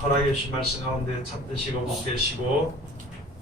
허락해 주신 말씀 가운데 참되시고 복되시고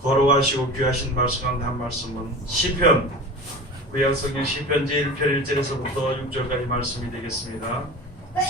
걸어가시고 귀하신 말씀 가운데 한 말씀은 시편, 구약성경 시편 제1편 1절에서부터 6절까지 말씀이 되겠습니다.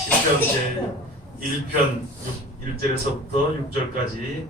시편 제1편 1절에서부터 6절까지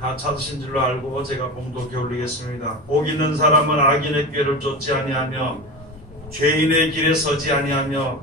다 찾으신 줄로 알고 제가 봉독해 올리겠습니다. 복 있는 사람은 악인의 꾀를 쫓지 아니하며 죄인의 길에 서지 아니하며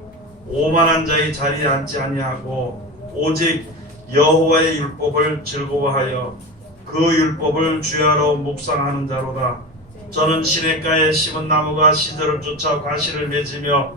오만한 자의 자리에 앉지 아니하고 오직 여호와의 율법을 즐거워하여 그 율법을 주야로 묵상하는 자로다. 저는 시냇가에 심은 나무가 시절을 쫓아 과실을 맺으며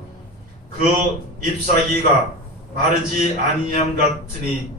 그 잎사귀가 마르지 아니함 같으니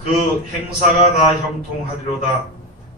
그 행사가 다 형통하리로다.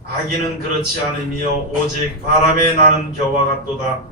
악인은 그렇지 않으며 오직 바람에 나는 겨와 같도다.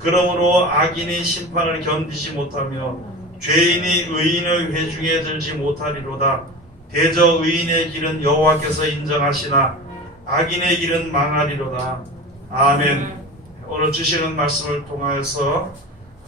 그러므로 악인이 심판을 견디지 못하며 죄인이 의인의 회중에 들지 못하리로다. 대저 의인의 길은 여호와께서 인정하시나 악인의 길은 망하리로다. 아멘. 오늘 주시는 말씀을 통하여서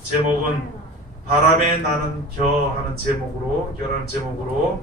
제목은 바람에 나는 겨 하는 제목으로, 겨라는 제목으로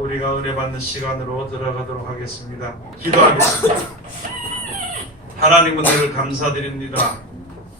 우리가 은혜 받는 시간으로 들어가도록 하겠습니다. 기도하겠습니다. 하나님 은혜를 감사드립니다.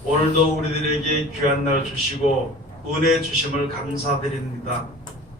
오늘도 우리들에게 귀한 날 주시고 은혜 주심을 감사드립니다.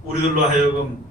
우리들로 하여금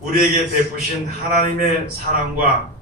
우리에게 베푸신 하나님의 사랑과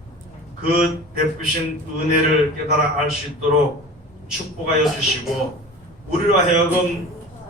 그 베푸신 은혜를 깨달아 알 수 있도록 축복하여 주시고 우리로 하여금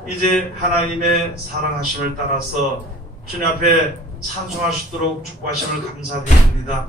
이제 하나님의 사랑하심을 따라서 주님 앞에 찬송할 수 있도록 축복하심을 감사드립니다.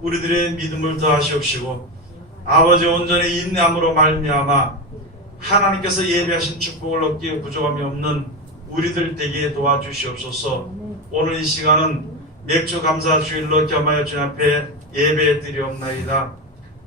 우리들의 믿음을 더하시옵시고 아버지 온전히 인내함으로 말미암아 하나님께서 예비하신 축복을 얻기에 부족함이 없는 우리들 되게 도와주시옵소서. 오늘 이 시간은 맥주 감사 주일로 겸하여 주님 앞에 예배해 드리옵나이다.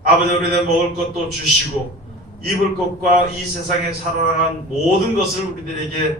아버지 우리들 먹을 것도 주시고 입을 것과 이 세상에 살아가는 모든 것을 우리들에게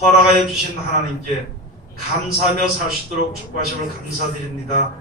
허락하여 주신 하나님께 감사하며 살 수 있도록 축복하심을 감사드립니다.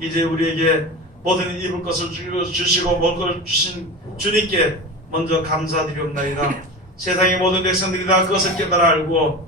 이제 우리에게 모든 입을 것을 주시고 먹을 것을 주신 주님께 먼저 감사드리옵나이다. 세상의 모든 백성들이 다 그것을 깨달아 알고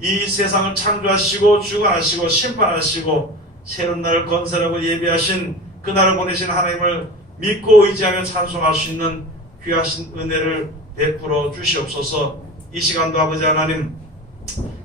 이 세상을 창조하시고 주관하시고 심판하시고 새로운 날을 건설하고 예비하신 그 날을 보내신 하나님을 믿고 의지하며 찬송할 수 있는 귀하신 은혜를 베풀어 주시옵소서. 이 시간도 아버지 하나님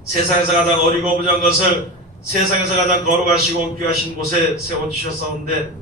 세상에서 가장 어리고 부정한 것을 세상에서 가장 거룩하시고 귀하신 곳에 세워주셨사온데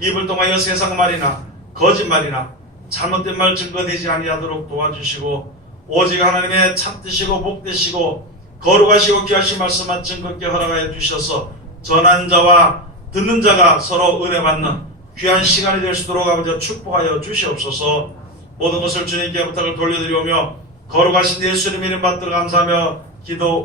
입을 통하여 세상 말이나 거짓말이나 잘못된 말 증거되지 아니하도록 도와주시고 오직 하나님의 참되시고 복되시고 거룩하시고 귀하신 말씀만 증거께 허락하여 주셔서 전하는 자와 듣는 자가 서로 은혜 받는 귀한 시간이 될 수 있도록 아버지 축복하여 주시옵소서. 모든 것을 주님께 부탁을 돌려드리오며 거룩하신 예수님 이름 받들어 감사하며 기도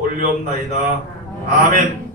올리옵나이다. 아멘.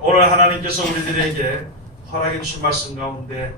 오늘 하나님께서 우리들에게 허락해 주신 말씀 가운데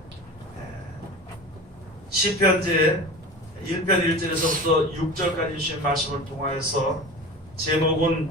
시편 제 1편 1절에서부터 6절까지 주신 말씀을 통하여서 제목은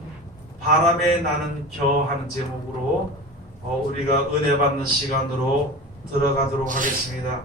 바람에 나는 겨 하는 제목으로 우리가 은혜 받는 시간으로 들어가도록 하겠습니다.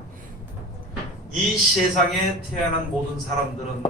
이 세상에 태어난 모든 사람들은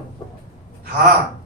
다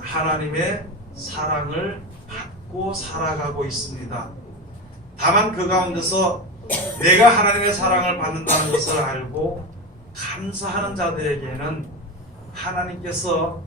하나님의 사랑을 받고 살아가고 있습니다. 다만 그 가운데서 내가 하나님의 사랑을 받는다는 것을 알고 감사하는 자들에게는 하나님께서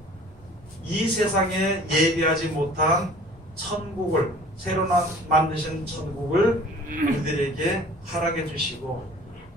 이 세상에 예비하지 못한 천국을 새로 만드신 천국을 우리들에게 허락해 주시고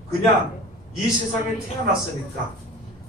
그냥 이 세상에 태어났으니까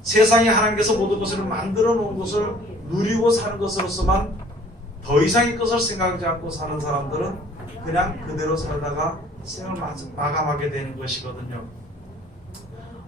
세상에 하나님께서 모든 것을 만들어 놓은 것을 누리고 사는 것으로서만 더 이상의 것을 생각하지 않고 사는 사람들은 그냥 그대로 살다가 생을 마감하게 되는 것이거든요.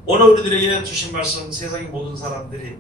오늘 우리들에게 주신 말씀 세상의 모든 사람들이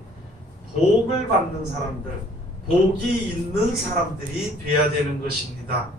복을 받는 사람들, 복이 있는 사람들이 되어야 되는 것입니다.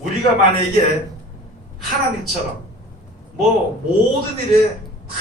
우리가 만약에 하나님처럼 모든 일에 다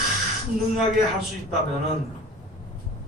능하게 할 수 있다면은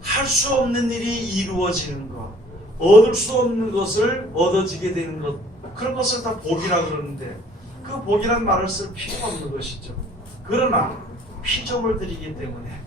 할 수 없는 일이 이루어지는 것, 얻을 수 없는 것을 얻어지게 되는 것, 그런 것을 다 복이라 그러는데 그 복이란 말을 쓸 필요가 없는 것이죠. 그러나 피조물 들이기 때문에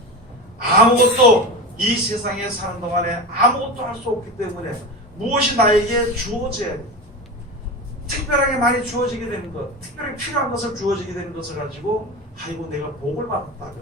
아무것도 이 세상에 사는 동안에 아무것도 할 수 없기 때문에 무엇이 나에게 주어져야 돼. 특별하게 많이 주어지게 되는 것, 특별히 필요한 것을 주어지게 되는 것을 가지고 아이고 내가 복을 받았다.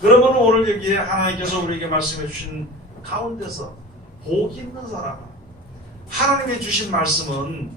그러면 오늘 여기에 하나님께서 우리에게 말씀해 주신 가운데서 복이 있는 사람, 하나님이 주신 말씀은,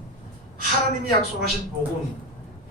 하나님이 약속하신 복은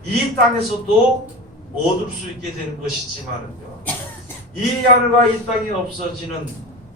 이 땅에서도 얻을 수 있게 되는 것이지만요, 이 하늘과 이 땅이 없어지는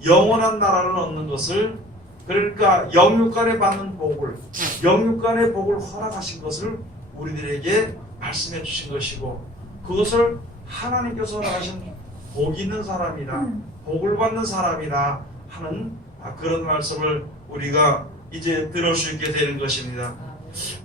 영원한 나라를 얻는 것을, 그러니까 영육간에 받는 복을, 영육간의 복을 허락하신 것을 우리들에게 말씀해 주신 것이고, 그것을 하나님께서 허락하신 복이 있는 사람이라, 복을 받는 사람이라 하는 그런 말씀을 우리가 이제 들을 수 있게 되는 것입니다.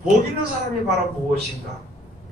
복 있는 사람이 바로 무엇인가?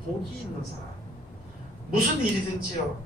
복이 있는 사람. 무슨 일이든지요,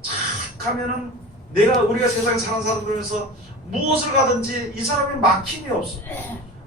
착하면은 우리가 세상에 사는 사람들에서 무엇을 가든지 이 사람이 막힘이 없어.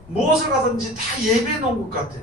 무엇을 가든지 다 예배해 놓은 것 같아.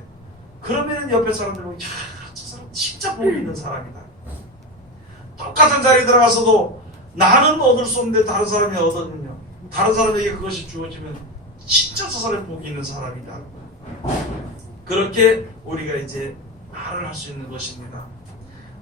그러면 옆에 사람들 보면, 저 사람 진짜 복 있는 사람이다. 똑같은 자리에 들어가서도 나는 얻을 수 없는데 다른 사람이 얻었느냐, 다른 사람에게 그것이 주어지면 진짜 저 사람이 복이 있는 사람이다. 그렇게 우리가 이제 말을 할 수 있는 것입니다.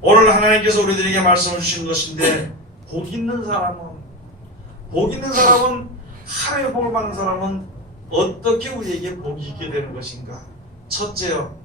오늘 하나님께서 우리들에게 말씀을 주신 것인데, 복 있는 사람은 하나님의 복을 받는 사람은 어떻게 우리에게 복이 있게 되는 것인가? 첫째요,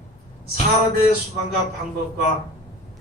사람의 수단과 방법과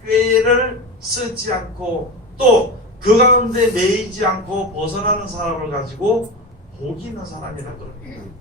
꾀를 쓰지 않고 또 그 가운데 매이지 않고 벗어나는 사람을 가지고 복이 있는 사람이라고 그럽니다.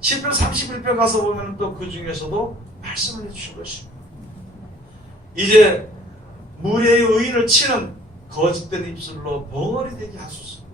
시편 31편 가서 보면 또 그 중에서도 말씀을 해주신 것입니다. 이제 무리의 의인을 치는 거짓된 입술로 벙어리 되게 하소서.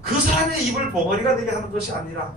그 사람의 입을 벙어리가 되게 하는 것이 아니라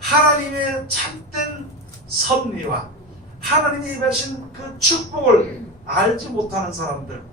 하나님의 참된 섭리와 하나님이 입하신 그 축복을 알지 못하는 사람들,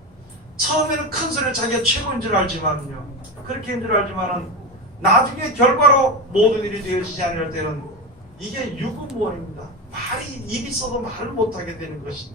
처음에는 큰 소리를 자기가 최고인 줄 알지만요, 그렇게 인 줄 알지만은 나중에 결과로 모든 일이 되어지지 않을 때는 이게 유구무원입니다. 입이 있어도 말을 못하게 되는 것이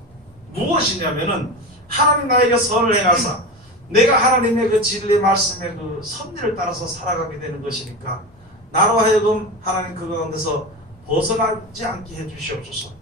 무엇이냐면은, 하나님 나에게 선을 행하사 내가 하나님의 그 진리의 말씀의 그 섭리를 따라서 살아가게 되는 것이니까 나로 하여금 하나님 그 가운데서 벗어나지 않게 해주시옵소서.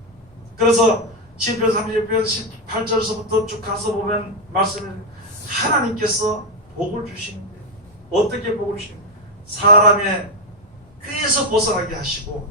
그래서 시편 31편 18절에서부터 쭉 가서 보면 말씀을, 하나님께서 복을 주시는데 어떻게 복을 주시는가? 사람의 꾀에서 벗어나게 하시고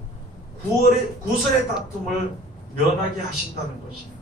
구설의 다툼을 면하게 하신다는 것입니다.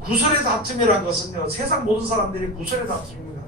구설의 다툼이라는 것은요, 세상 모든 사람들이 구설의 다툼입니다.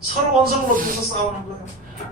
서로 원성을 높여서 싸우는 거예요.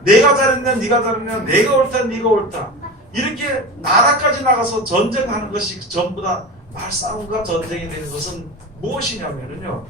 내가 잘했냐 네가 잘했냐, 내가 옳다 네가 옳다, 이렇게 나라까지 나가서 전쟁하는 것이 전부 다 말싸움과 전쟁이 되는 것은 무엇이냐면요,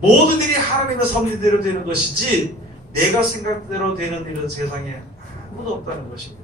모든 일이 하나님의 섭리대로 되는 것이지 내가 생각대로 되는 일은 세상에 아무도 없다는 것입니다.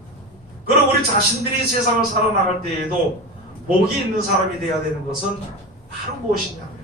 그럼 우리 자신들이 세상을 살아나갈 때에도 복이 있는 사람이 되어야 되는 것은 바로 무엇이냐면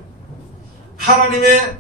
하나님의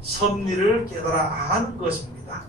섭리를 깨달아 아는 것입니다.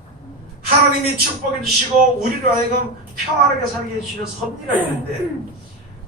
하나님이 축복해 주시고 우리를 하여금 평안하게 살게 해주시는 섭리가 있는데,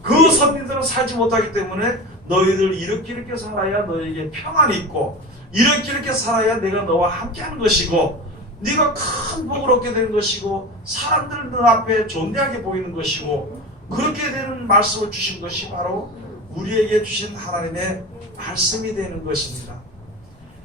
그 섭리대로 살지 못하기 때문에 너희들 이렇게 살아야 너에게 평안이 있고, 이렇게 살아야 내가 너와 함께하는 것이고, 네가 큰 복을 얻게 되는 것이고, 사람들 눈앞에 존대하게 보이는 것이고, 그렇게 되는 말씀을 주신 것이 바로 우리에게 주신 하나님의 말씀이 되는 것입니다.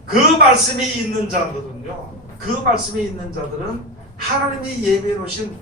그 말씀이 있는 자들은요, 그 말씀이 있는 자들은 하나님이 예배해 놓으신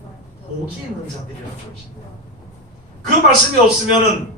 복이 있는 자들이라는 것입니다. 그 말씀이 없으면은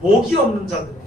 복이 없는 자들이에요.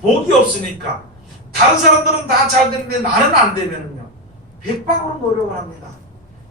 복이 없으니까 다른 사람들은 다 잘 되는데 나는 안 되면은요, 백방으로 노력을 합니다.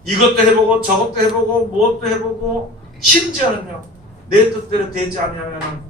이것도 해보고 저것도 해보고 무엇도 해보고, 심지어는요 내 뜻대로 되지 않으면은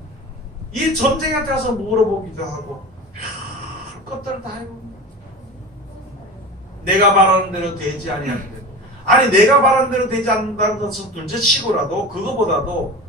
이 전쟁에 가서 물어보기도 하고 별 것들을 다 해봅니다. 내가 바라는 대로 되지 아니하는데, 아니 내가 바라는 대로 되지 않는다는 것은 둘째치고라도 그거보다도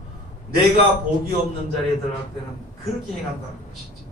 내가 복이 없는 자리에 들어갈 때는 그렇게 행한다는 것이죠.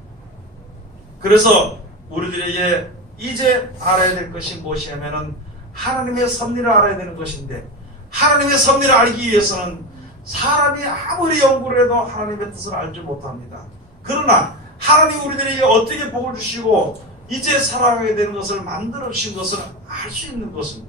그래서 우리들에게 이제 알아야 될 것이 무엇이냐면은 하나님의 섭리를 알아야 되는 것인데, 하나님의 섭리를 알기 위해서는 사람이 아무리 연구를 해도 하나님의 뜻을 알지 못합니다. 그러나 하나님 우리들에게 어떻게 복을 주시고 이제 살아가게 되는 것을 만들어 주신 것을 알 수 있는 것은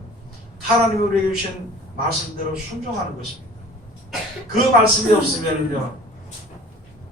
하나님이 우리에게 주신 말씀대로 순종하는 것입니다. 그 말씀이 없으면요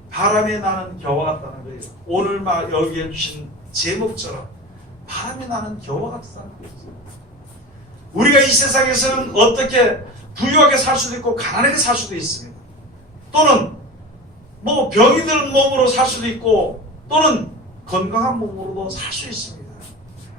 바람에 나는 겨와 같다는 거예요. 오늘 여기에 주신 제목처럼 바람에 나는 겨와 같다는 거예요. 우리가 이 세상에서는 어떻게 부유하게 살 수도 있고 가난하게 살 수도 있습니다. 또는 뭐 병이 든 몸으로 살 수도 있고 또는 건강한 몸으로도 살 수 있습니다.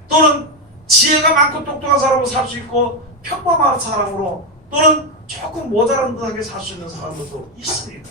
또는 지혜가 많고 똑똑한 사람으로 살 수 있고 평범한 사람으로 또는 조금 모자란 듯하게 살 수 있는 사람들도 있습니다.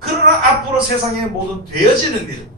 그러나 앞으로 세상의 모든 되어지는 일,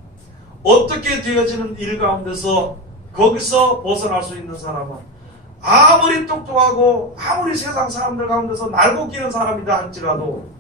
어떻게 되어지는 일 가운데서 거기서 벗어날 수 있는 사람은 아무리 똑똑하고 아무리 세상 사람들 가운데서 날고 기는 사람이다 할지라도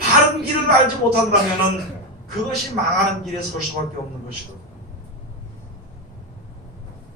바른 길을 알지 못한다면 그것이 망하는 길에 설 수밖에 없는 것이거든요.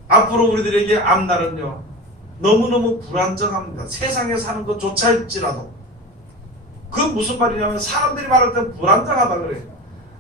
앞으로 우리들에게 앞날은요 너무너무 불안정합니다. 세상에 사는 것조차 할지라도 그 무슨 말이냐면 사람들이 말할 때 불안정하다 그래요.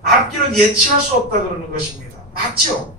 앞길을 예측할 수 없다 그러는 것입니다. 맞죠?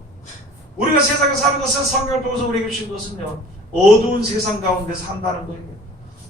우리가 세상에 사는 것은 성경을 통해서 우리에게 주신 것은요 어두운 세상 가운데 산다는 거예요.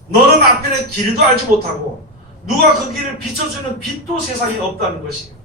너는 앞길의 길도 알지 못하고 누가 그 길을 비춰주는 빛도 세상에 없다는 것이에요.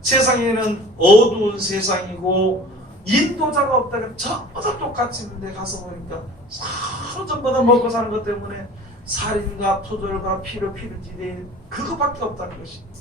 세상에는 어두운 세상이고 인도자가 없다가 전부 다 똑같이 있는데 가서 보니까 서로 전부 다 먹고 사는 것 때문에 살인과 투절과 피로 찌대 그거밖에 없다는 것입니다.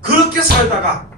그렇게 살다가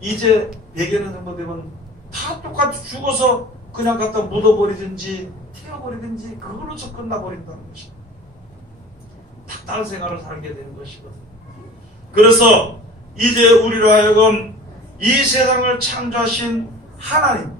이제 100여 년 정도 되면 다 똑같이 죽어서 그냥 갖다 묻어버리든지 태워버리든지 그걸로서 끝나버린다는 것입니다. 다른 생활을 살게 되는 것이거든요. 그래서 이제 우리로 하여금 이 세상을 창조하신 하나님,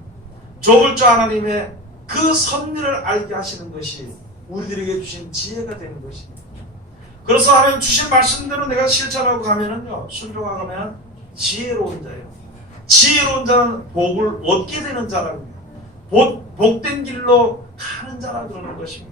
조물주 하나님의 그 섭리를 알게 하시는 것이 우리들에게 주신 지혜가 되는 것입니다. 그래서 하나님 주신 말씀대로 내가 실천하고 가면은요, 순종하고 가면 지혜로운 자예요. 지혜로운 자는 복을 얻게 되는 자라고요. 복된 길로 가는 자라 그러는 것입니다.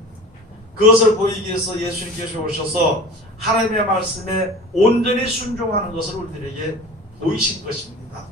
그것을 보이기 위해서 예수님께서 오셔서 하나님의 말씀에 온전히 순종하는 것을 우리들에게 보이신 것입니다.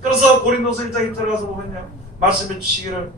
그래서 고린도서 1장 1절 가서 보면요, 말씀해 주시기를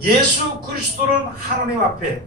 예수 그리스도는 하나님 앞에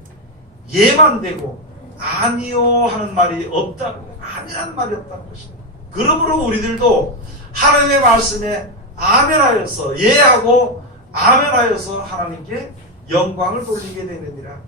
예만 되고 아니요 하는 말이 없다고, 아니라는 말이 없다는 것입니다. 그러므로 우리들도 하나님의 말씀에 아멘하여서 예하고 아멘하여서 하나님께 영광을 돌리게 되느니라.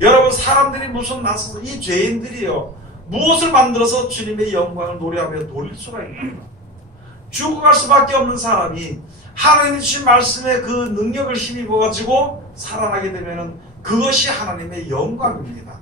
여러분, 사람들이 무슨 낯선 이 죄인들이요 무엇을 만들어서 주님의 영광을 노래하며 돌릴 수가 있는가? 죽어갈 수밖에 없는 사람이 하나님이 주신 말씀에 그 능력을 힘입어 가지고 살아나게 되면은 그것이 하나님의 영광입니다.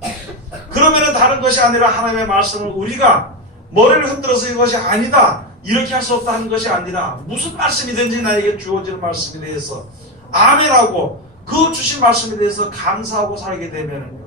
그러면은 다른 것이 아니라 하나님의 말씀을 우리가 머리를 흔들어서 이것이 아니다, 이렇게 할 수 없다 하는 것이 아니라 무슨 말씀이든지 나에게 주어지는 말씀에 대해서 아멘하고 그 주신 말씀에 대해서 감사하고 살게 되면은요,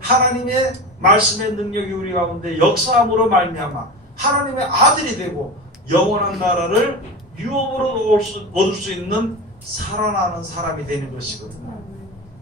하나님의 말씀의 능력이 우리 가운데 역사함으로 말미암아 하나님의 아들이 되고 영원한 나라를 유업으로 얻을 수 있는 살아나는 사람이 되는 것이거든요.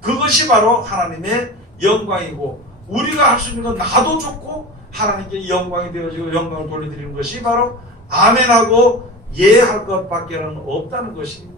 그것이 바로 하나님의 영광이고, 우리가 할 수 있는 건 나도 좋고 하나님께 영광이 되어지고 영광을 돌려드리는 것이 바로 아멘하고 예할 것밖에는 없다는 것입니다.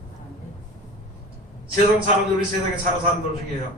세상 사람들, 우리 세상에 사는 사람들 중에요,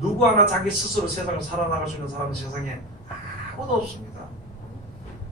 누구 하나 자기 스스로 세상을 살아나갈 수 있는 사람은 세상에 아무도 없습니다.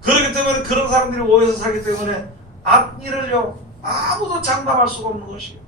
그렇기 때문에 그런 사람들이 오해서 살기 때문에 앞일을요 아무도 장담할 수가 없는 것이에요.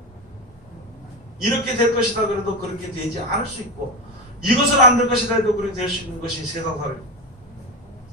이렇게 될 것이다 그래도 그렇게 되지 않을 수 있고, 이것은 안 될 것이다 해도 그렇게 될 수 있는 것이 세상 사회입니다.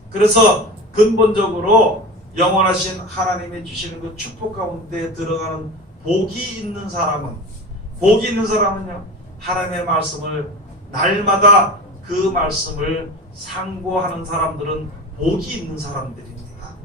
그래서 근본적으로 영원하신 하나님이 주시는 그 축복 가운데 들어가는 복이 있는 사람은요, 하나님의 말씀을 날마다 그 말씀을 상고하는 사람들은 복이 있는 사람들입니다.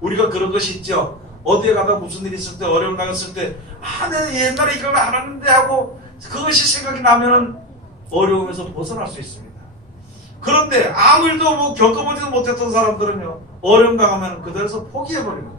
우리가 그런 것이 있죠. 어디에 가다 무슨 일이 있을 때, 어려움 당했을 때, 내가 옛날에 이걸 알았는데 하고 그것이 생각이 나면은 어려움에서 벗어날 수 있습니다. 그런데 아무 일도 겪어보지도 못했던 사람들은요, 어려움 당하면 그대로서 포기해버립니다.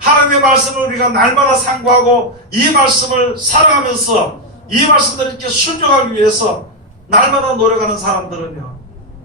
하나님의 말씀을 우리가 날마다 상고하고 이 말씀을 사랑하면서 이 말씀들을 이렇게 순종하기 위해서 날마다 노력하는 사람들은요,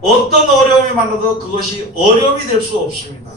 어떤 어려움이 만나도 그것이 어려움이 될 수 없습니다.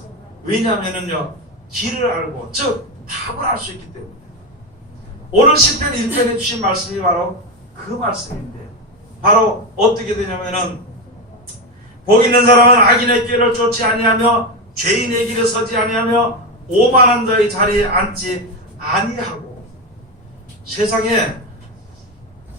왜냐하면요, 길을 알고, 즉 답을 알 수 있기 때문에. 오늘 시편 1편에 주신 말씀이 바로 그 말씀인데, 바로 어떻게 되냐면은 복 있는 사람은 악인의 길을 쫓지 아니하며 죄인의 길에 서지 아니하며 오만한 자의 자리에 앉지 아니하고. 세상에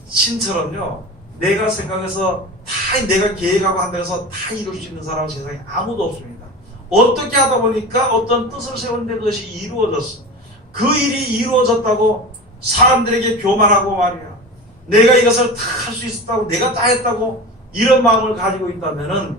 신처럼요, 내가 생각해서 다 내가 계획하고 한다고 해서 다 이룰 수 있는 사람은 세상에 아무도 없습니다. 어떻게 하다 보니까 어떤 뜻을 세우는데 그것이 이루어졌어. 그 일이 이루어졌다고 사람들에게 교만하고 말이야, 내가 이것을 다 할 수 있었다고, 내가 다 했다고 이런 마음을 가지고 있다면은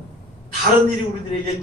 다른 일이 우리에게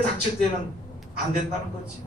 닥칠 때는 안 된다는 거지.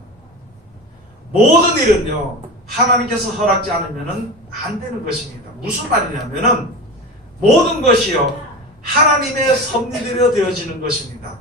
모든 일은요, 하나님께서 허락지 않으면은 안 되는 것입니다. 무슨 말이냐면은 모든 것이요, 하나님의 섭리대로 되어지는 것입니다.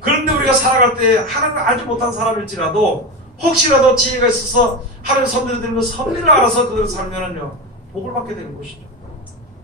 그런데 우리가 살아갈 때 하나님을 알지 못한 사람일지라도 혹시라도 지혜가 있어서 하나님의 섭리대로 되는 것, 섭리를 알아서 그걸 살면은요, 복을 받게 되는 것이죠.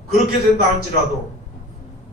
그렇게 된다 할지라도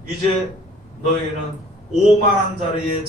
이제 너희는 오만한 자리에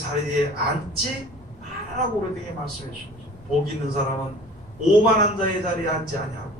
앉지 말라고 우리에게 말씀해 주십니다. 복 있는 사람은 오만한 자의 자리에 앉지 아니하고.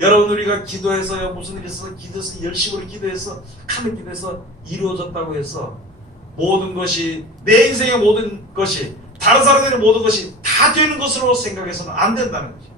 여러분, 우리가 기도해서요, 무슨 일이 있어서 기도해서 열심히 기도해서 하는 기도해서 이루어졌다고 해서 모든 것이, 내 인생의 모든 것이, 다른 사람들의 모든 것이 다 되는 것으로 생각해서는 안 된다는 거죠.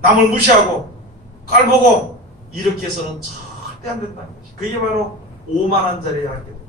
남을 무시하고 깔보고 이렇게 해서는 절대 안 된다는 것이. 그게 바로 오만한 자리에 앉게 됩니다.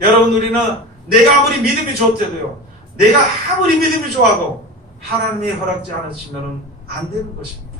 여러분, 우리는 내가 아무리 믿음이 좋대도요, 내가 아무리 믿음이 좋아도 하나님이 허락지 않으시면 안 되는 것입니다.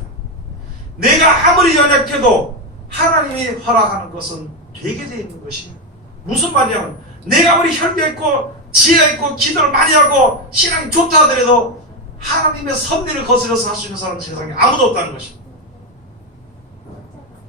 내가 아무리 연약해도 하나님이 허락하는 것은 되게 되어 있는 것이에요. 무슨 말이냐면, 내가 아무리 혈기가 있고 지혜가 있고 기도를 많이 하고 신앙이 좋다 하더라도 하나님의 섭리를 거스려서 할 수 있는 사람은 세상에 아무도 없다는 것입니다.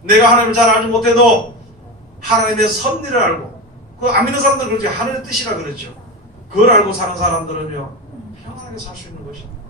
내가 하나님을 잘 알지 못해도 하나님의 섭리를 알고, 그 안 믿는 사람들은 그렇죠. 하늘의 뜻이라 그러죠. 그걸 알고 사는 사람들은요, 평안하게 살 수 있는 것입니다.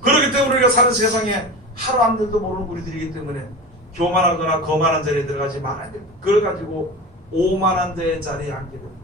그렇기 때문에 우리가 사는 세상에 하루 앞일도 모르는 우리들이기 때문에 교만하거나 거만한 자리에 들어가지 말아야 됩니다. 그걸 가지고 오만한 자의 자리에 앉게 됩니다.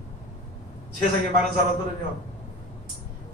세상에 많은 사람들은요,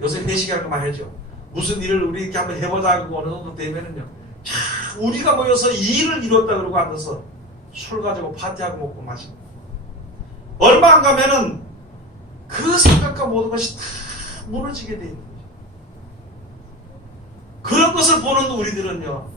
요새 회식하는 거 많이 하죠. 무슨 일을 우리 이렇게 한번 해보자 하고 어느 정도 되면은요, 우리가 모여서 이 일을 이뤘다 그러고 앉아서 술 가지고 파티하고 먹고 마십니다. 얼마 안 가면은 그 생각과 모든 것이 다 무너지게 돼 있는 거죠. 그런 것을 보는 우리들은요,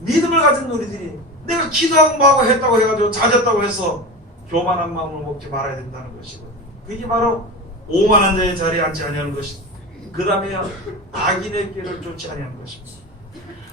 믿음을 가진 우리들이 내가 기도하고 뭐하고 했다고 해가지고 잦았다고 해서 교만한 마음을 먹지 말아야 된다는 것이거든요. 그게 바로 오만한 자의 자리에 앉지 아니하는 것입니다. 그 다음에 악인의 길을 쫓지 아니하는 것입니다.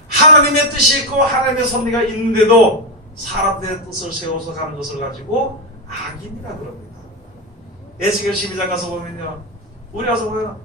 하나님의 뜻이 있고 하나님의 섭리가 있는데도 사람들의 뜻을 세워서 가는 것을 가지고 악인이라 그럽니다. 에스겔 12장 가서 보면요, 우리 가서 보면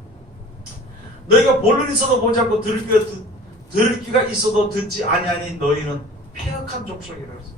너희가 볼눈 있어도 보지 않고 들을 귀가 있어도 듣지 아니하니 너희는 폐역한 족속이라고 했어요.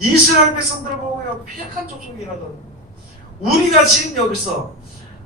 이스라엘 백성들을 보고요, 폐역한 족속이라던. 우리가 지금 여기서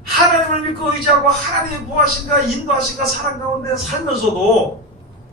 하나님을 믿고 의지하고 하나님의 보호하신가 인도하신가 사랑 가운데 살면서도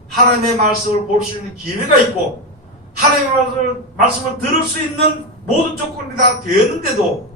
하나님의 말씀을 볼 수 있는 기회가 있고 하나님의 말씀을 들을 수 있는 모든 조건이 다 되었는데도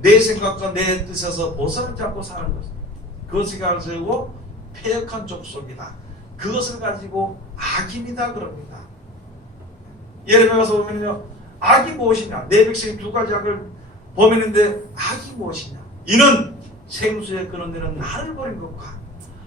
내 생각과 내 뜻에서 벗어나지 않고 사는 것, 그것을 가지고 폐역한 족속이다. 그것을 가지고 악인이다 그럽니다. 예레미야 가서 보면요, 악이 무엇이냐? 내 백성이 두 가지 악을 범했는데 악이 무엇이냐? 이는 생수에 끊은 데는 나를 버린 것과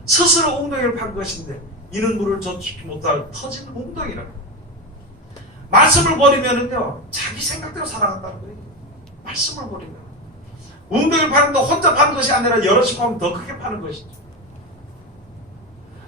스스로 웅덩이를 판 것인데 이는 물을 젖히지 못할 터진 웅덩이라고. 말씀을 버리면은요, 자기 생각대로 살아간다는 거예요. 말씀을 버리면 웅덩이를 파는데 혼자 파는 것이 아니라 여럿이 파면 더 크게 파는 것이죠.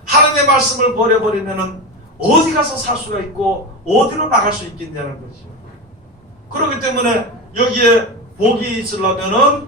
하나님의 말씀을 버려버리면은 어디 가서 살 수가 있고 어디로 나갈 수 있겠냐는 거죠. 그렇기 때문에 여기에 복이 있으려면은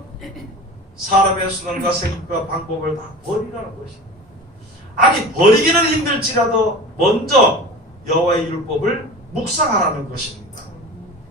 사람의 수단과 생각과 방법을 다 버리라는 것입니다. 아니, 버리기는 힘들지라도 먼저 여호와의 율법을 묵상하라는 것입니다.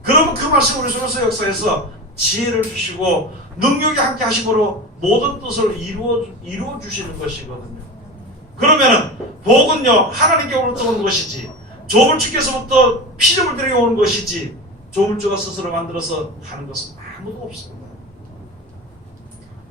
그러면 그 말씀 우리 속에서 역사에서 지혜를 주시고 능력이 함께 하심으로 모든 뜻을 이루어 주시는 것이거든요. 그러면은 복은요, 하나님께로부터 오는 것이지 조물주께서부터 피조물들에게 오는 것이지 조물주가 스스로 만들어서 하는 것은 아무도 없습니다.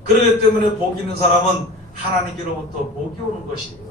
그렇기 때문에 복 있는 사람은 하나님께로부터 복이 오는 것이에요.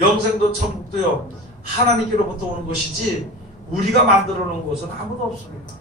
영생도 천국도요, 하나님께로부터 오는 것이지 우리가 만들어 놓은 것은 아무도 없습니다.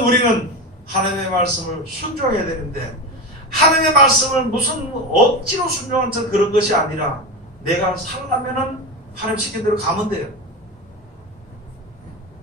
그러면 우리는 하나님의 말씀을 순종해야 되는데, 하나님의 말씀을 무슨 억지로 순종한 척 그런 것이 아니라 내가 살려면은 하나님 시킨 대로 가면 돼요.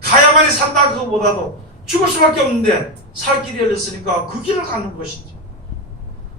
가야만이 산다 그거보다도 죽을 수밖에 없는데 살 길이 열렸으니까 그 길을 가는 것이죠.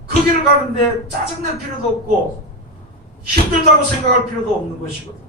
그 길을 가는데 짜증낼 필요도 없고 힘들다고 생각할 필요도 없는 것이거든요.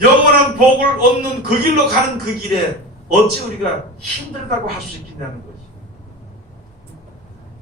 영원한 복을 얻는 그 길로 가는 그 길에 어찌 우리가 힘들다고 할 수 있겠냐는 거지.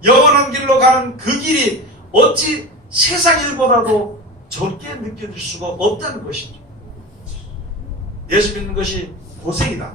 영원한 길로 가는 그 길이 어찌 세상 일보다도 적게 느껴질 수가 없다는 것이죠. 예수 믿는 것이 고생이다.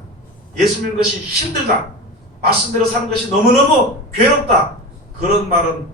예수 믿는 것이 힘들다. 말씀대로 사는 것이 너무너무 괴롭다. 그런 말은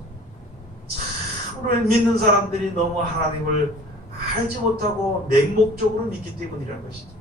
참으로 믿는 사람들이 너무 하나님을 알지 못하고 맹목적으로 믿기 때문이라는 것이죠.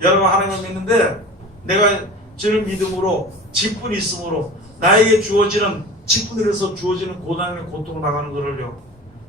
여러분, 하나님을 믿는데 내가 주는 믿음으로 직분이 있으므로 나에게 주어지는 직분으로서 주어지는 고난의 고통 나가는 거를요,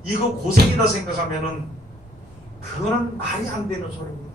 이거 고생이다 생각하면은 그거는 말이 안 되는 소리입니다.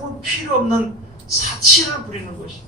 아무 필요 없는 사치를 부리는 것이.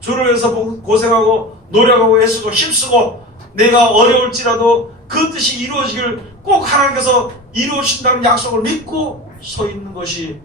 주를 위해서 고생하고 노력하고 애쓰고 힘쓰고 내가 어려울지라도 그 뜻이 이루어지길 꼭 하나님께서 이루어진다는 약속을 믿고 서 있는 것이,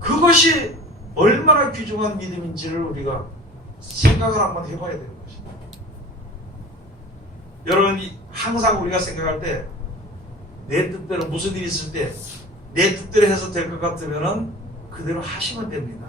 그것이 얼마나 귀중한 믿음인지를 우리가 생각을 한번 해봐야 되는 것입니다. 여러분, 항상 우리가 생각할 때 내 뜻대로 무슨 일이 있을 때 내 뜻대로 해서 될 것 같으면 그대로 하시면 됩니다.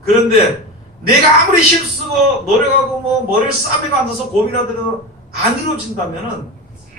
그런데 내가 아무리 힘쓰고 노력하고 뭐 머리를 싸매고 앉아서 고민하더라도 안 이루어진다면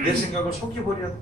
내 생각을 속여버려야 돼.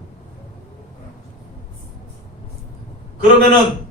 그러면은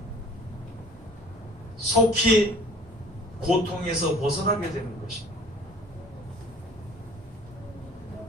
속히 고통에서 벗어나게 되는 것입니다.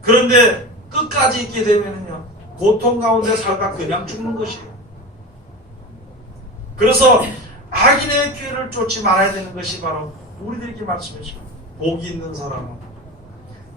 그런데 끝까지 있게 되면요, 고통 가운데 살다 그냥 죽는 것이에요. 그래서 악인의 기회를 쫓지 말아야 되는 것이 바로 우리들에게 말씀이죠. 복이 있는 사람은,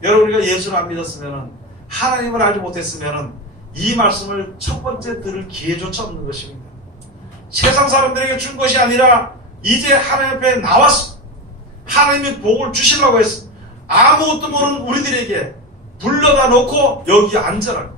여러분, 우리가 예수를 안 믿었으면, 하나님을 알지 못했으면 이 말씀을 첫 번째 들을 기회조차 없는 것입니다. 세상 사람들에게 준 것이 아니라 이제 하나님 앞에 나왔어. 하나님이 복을 주시려고 했어. 아무것도 모르는 우리들에게 불러다 놓고 여기 앉아라.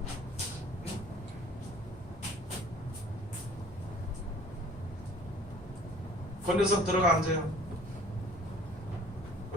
권여석 들어가 앉아요.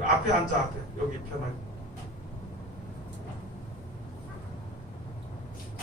앞에 앉아. 앞에 여기 편하게.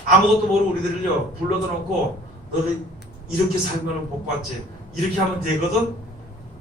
아무것도 모르는 우리들을요 불러다 놓고 너를 이렇게 살면 복 받지, 이렇게 하면 되거든,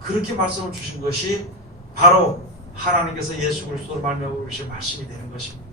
그렇게 말씀을 주신 것이 바로 하나님께서 예수 그리스도로 말미암아 주신 말씀이 되는 것입니다.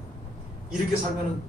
이렇게 살면은,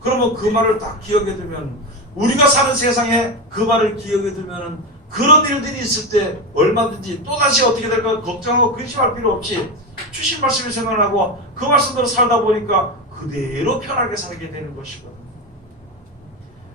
그러면 그 말을 딱 기억해 두면, 우리가 사는 세상에 그 말을 기억해 두면은 그런 일들이 있을 때 얼마든지 또다시 어떻게 될까 걱정하고 근심할 필요 없이 주신 말씀을 생각하고 그 말씀대로 살다 보니까 그대로 편하게 살게 되는 것이거든요.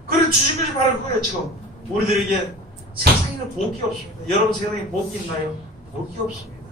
그래서 주신 것이 바로 그거예요. 지금 우리들에게 세상에는 복이 없습니다. 여러분, 세상에 복이 있나요? 복이 없습니다.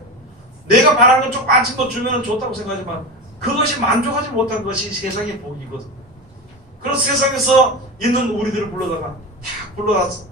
내가 바라는 것 좀 많은 것 주면 좋다고 생각하지만 그것이 만족하지 못한 것이 세상의 복이거든요. 그래서 세상에서 있는 우리들을 불러다가 탁 불러다서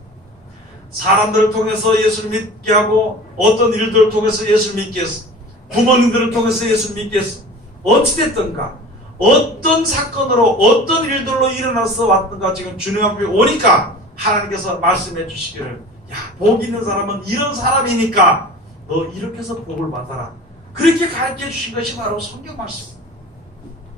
사람들을 통해서 예수를 믿게 하고, 어떤 일들을 통해서 예수를 믿게 했어. 부모님들을 통해서 예수를 믿게 했어. 어찌됐든가 어떤 사건으로 어떤 일들로 일어나서 왔던가 지금 주님 앞에 오니까 하나님께서 말씀해 주시기를, 야, 복 있는 사람은 이런 사람이니까 너 이렇게 해서 복을 받아라. 그렇게 가르쳐 주신 것이 바로 성경 말씀입니다.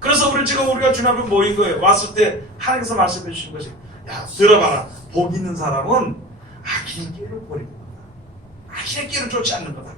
그래서 지금 우리가 주님 앞에 모인 거예요. 왔을 때 하나님께서 말씀해 주신 것이, 야, 들어봐라. 복 있는 사람은 악인의 길을 버리는 거다. 악인의 길을 쫓지 않는 거다.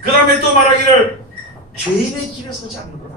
그 다음에 또 말하기를 죄인의 길에 서지 않는 거다.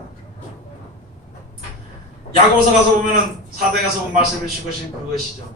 야고보서 가서 보면은, 사도행전에서 보면 말씀해 주신 것이 그것이죠.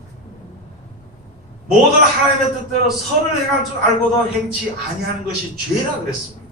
모든 하나님의 뜻대로 선을 행할 줄 알고도 행치 아니하는 것이 죄라 그랬습니다.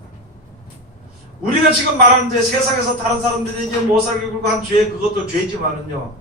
우리가 지금 말하는데 세상에서 다른 사람들에게 못살게 굴고 한 죄, 그것도 죄지만은요,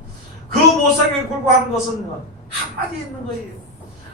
그 못살게 굴고 하는 것은 한마디에 있는 거예요.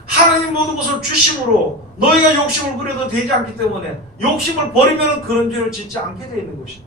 하나님 모든 것을 주심으로 너희가 욕심을 부려도 되지 않기 때문에 욕심을 버리면 그런 죄를 짓지 않게 되어 있는 것이다.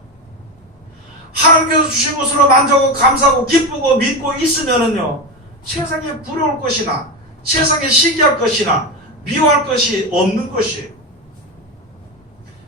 하나님께서 주신 것으로 만족하고 감사하고 기쁘고 믿고 있으면은요, 세상에 부러울 것이나 세상에 시기할 것이나 미워할 것이 없는 것이에요.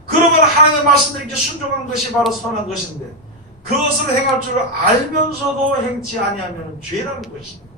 그러면 하나님의 말씀드리기 순종한 것이 바로 선한 것인데 그것을 행할 줄 알면서도 행치 아니하면 죄라는 것입니다.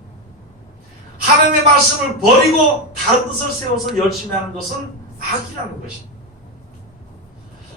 하나님의 말씀을 버리고 다른 뜻을 세워서 열심히 하는 것은 악이라는 것입니다.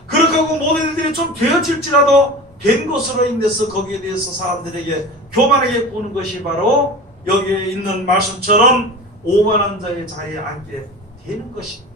그렇게 하고 모든 일들이 좀 되어질지라도 된 것으로 인해서 거기에 대해서 사람들에게 교만하게 구는 것이 바로 여기에 있는 말씀처럼 오만한 자의 자리에 앉게 되는 것입니다.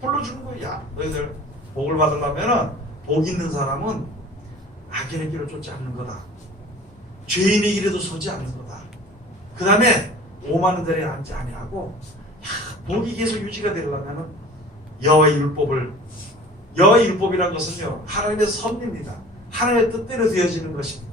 불러주는 거야. 야, 너희들 복을 받으려면 복 있는 사람은 악인의 길을 쫓지 않는 거다. 죄인의 길에도 서지 않는 거다. 그 다음에 오만한 자리에 앉지 아니하고 복이 계속 유지가 되려면 여호와의 율법이라는 것은요 하나님의 섭리입니다. 하나님의 뜻대로 되어지는 것입니다.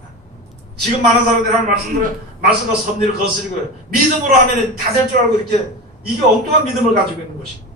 지금 많은 사람들이 하는 말씀과 섭리를 거스리고 믿음으로 하면 다 될 줄 알고 이렇게 이게 엉뚱한 믿음을 가지고 있는 것입니다.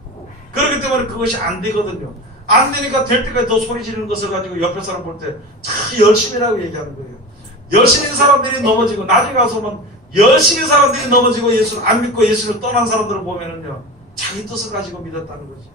그렇기 때문에 그것이 안 되거든요. 안 되니까 될 때까지 더 소리 지르는 것을 가지고 옆에 사람 볼 때 참 열심히라고 얘기하는 거예요. 열심히 있는 사람들이 넘어지고 나중에 가서는 열심히 사람들이 넘어지고 예수를 안 믿고 예수를 떠난 사람들을 보면은요 자기 뜻을 가지고 믿었다는 거죠.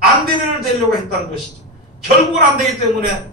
안 되는 일을 되려고 했다는 것이죠. 결국은 안 되기 때문에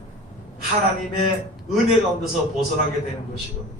하나님의 은혜 가운데서 벗어나게 되는 것이거든요.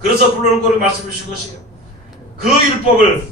그래서 불러놓고 말씀해 주신 것이요 그 율법을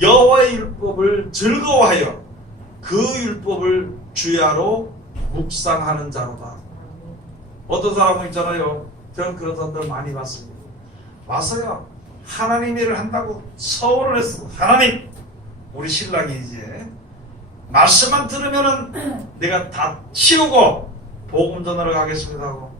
여호와의 율법을 즐거워하여 그 율법을 주야로 묵상하는 자로다. 어떤 사람은 있잖아요. 저는 그런 사람들 많이 봤습니다. 와서요 하나님 일을 한다고 서울을 했어. 하나님 우리 신랑이 이제 말씀만 들으면은 내가 다 치우고 복음 전하러 가겠습니다 하고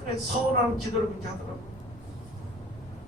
그래 서운하는 기도를 그렇게 하더라고.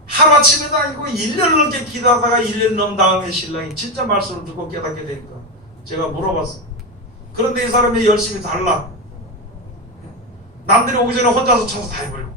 하루아침에도 아니고 1년을 넘게 기도하다가 1년 넘은 다음에 신랑이 진짜 말씀을 듣고 깨닫게 되니까 제가 물어봤어. 그런데 이 사람이 열심히 달라. 남들이 오기 전에 혼자서 청소 다 해버리고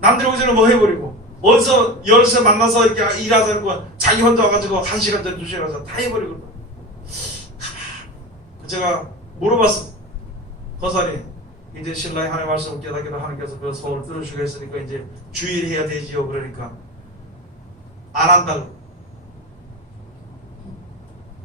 남들이 오기 전에 뭐 해버리고 어디서 열세 만나서 이렇게 일하자는 거 자기 혼자 와가지고 1시간 전 2시간 전 다 해버리고 제가 물어봤어. 거사님 이제 신랑이 하나님의 말씀을 깨닫기로 하나님께서 그 소원을 들어주시고 했으니까 이제 주일 해야 되지요. 그러니까 안 한다고.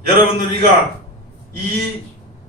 여러분들 우리가 이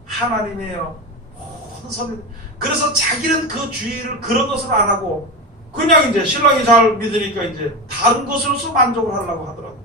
하나님의요 모든 선을 그래서 자기는 그 주의를 그런 것을 안 하고 그냥 이제 신랑이 잘 믿으니까 이제 다른 것으로서 만족을 하려고 하더라고요.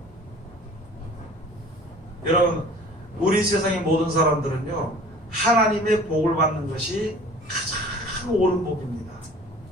여러분 우리 세상의 모든 사람들은요 하나님의 복을 받는 것이 가장 옳은 복입니다.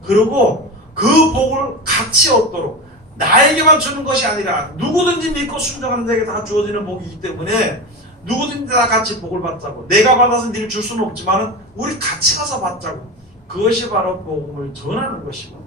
그리고 그 복을 같이 얻도록 나에게만 주는 것이 아니라 누구든지 믿고 순종하는 자에게 다 주어지는 복이기 때문에 누구든지 다 같이 복을 받자고 내가 받아서 니를 줄 수는 없지만 우리 같이 가서 받자고 그것이 바로 복음을 전하는 것이고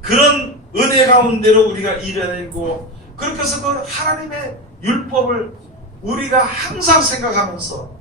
그런 은혜 가운데로 우리가 일해야 되고 그렇게 해서 그 하나님의 율법을 우리가 항상 생각하면서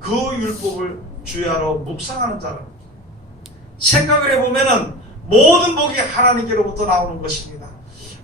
그 율법을 주야로 묵상하는 자라. 생각을 해보면은 모든 복이 하나님께로부터 나오는 것입니다.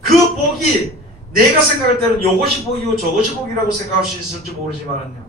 그 복이 내가 생각할 때는 이것이 복이고 저것이 복이라고 생각할 수 있을지 모르지만은요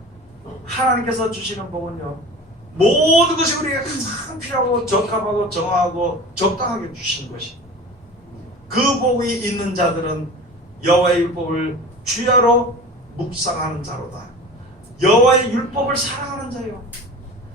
하나님께서 주시는 복은요 모든 것이 우리가 가장 필요하고 적합하고 정하고 적당하게 주시는 것입니다. 그 복이 있는 자들은 여호와의 율법을 주야로 묵상하는 자로다. 여호와의 율법을 사랑하는 자요.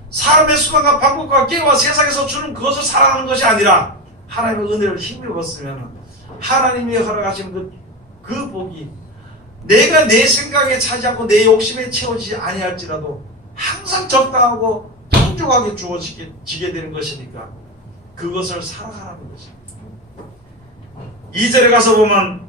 사람의 수단과 방법과 기회와 세상에서 주는 그것을 사랑하는 것이 아니라 하나님의 은혜를 힘입었으면 하나님이 허락하신 그 복이 내가 내 생각에 차지하고 내 욕심에 채워지지 아니할지라도 항상 적당하고 풍족하게 주어지게 되는 것이니까 그것을 사랑하는 것입니다. 2절에 가서 보면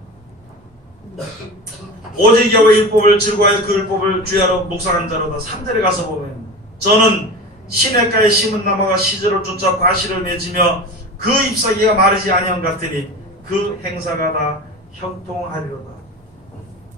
오직 여호와의 율법을 즐거워하여 그 율법을 주야로 묵상하는 자로다. 3절에 가서 보면 저는 시냇가에 심은 나무가 시절을 쫓아 과실을 맺으며 그 잎사귀가 마르지 아니한 같으니 그 행사가 다 형통하리로다.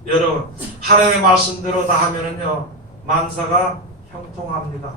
여러분 하나님의 말씀대로 다 하면은요 만사가 형통합니다.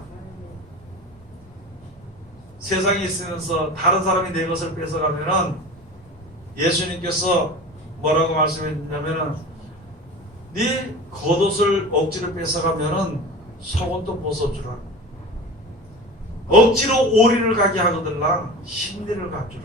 세상에 있으면서 다른 사람이 내 것을 뺏어가면은 예수님께서 뭐라고 말씀했냐면은 네 겉옷을 억지로 뺏어가면은 속옷도 벗어주라. 억지로 오리를 가게 하거들랑 심리를 갖주라.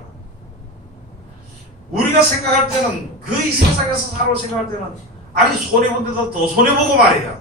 우리가 생각할 때는 그 이 세상에서 살아 생각할 때는 아니 손해본 데도 더 손해보고 말이야.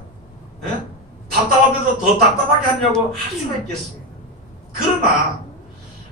예? 답답한 데도 더 답답하게 하려고 할 수가 있겠습니다. 그러나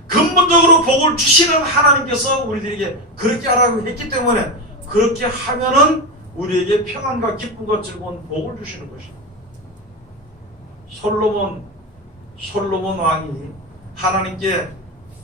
근본적으로 복을 주시는 하나님께서 우리들에게 그렇게 하라고 했기 때문에 그렇게 하면은 우리에게 평안과 기쁨과 즐거운 복을 주시는 것입니다. 솔로몬 왕이 하나님께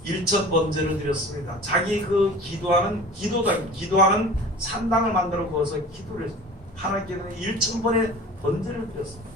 일천 번제를 드렸습니다. 자기 그 기도하는 산당을 만들어 구워서 기도를 했습니다. 하나님께는 1000번의 번제를 드렸습니다.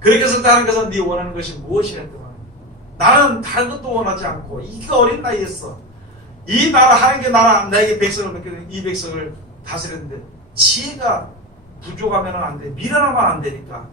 그렇게 해서 하나님께서 네 원하는 것이 무엇이냐 했더니 나는 다른 것도 원하지 않고 이 어린 나이에서 이 나라 하나님께 나에게 백성을 맡겨서 이 백성을 다스렸는데 지혜가 부족하면 안 돼. 미련하면 안 되니까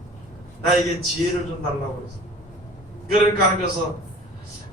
나에게 지혜를 좀 달라고 그랬어. 그러니까 하나님께서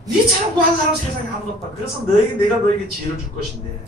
니처럼 구한 사람 세상에 아무도 없다. 그래서 내가 너에게 지혜를 줄 것인데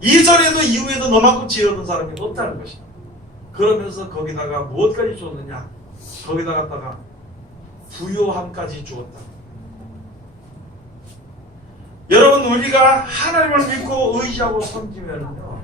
이전에도 이후에도 너만큼 지혜 얻은 사람이 없다는 것이다. 그러면서 거기다가 무엇까지 줬느냐? 거기다가 부요함까지 주었다. 여러분 우리가 하나님을 믿고 의지하고 섬기면요,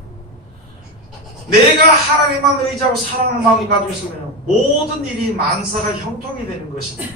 내가 하나님만 의지하고 사랑하는 마음을 가지고 있으면 모든 일이 만사가 형통이 되는 것입니다.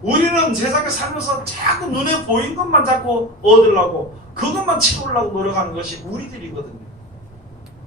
우리는 세상에 살면서 자꾸 눈에 보인 것만 자꾸 얻으려고 그것만 채우려고 노력하는 것이 우리들이거든요.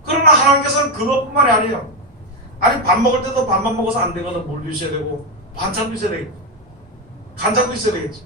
그러나 하나님께서는 그것뿐만이 아니에요. 아니 밥 먹을 때도 밥만 먹어서 안 되거든. 물도 있어야 되고 반찬도 있어야 되겠죠. 간장도 있어야 되겠죠.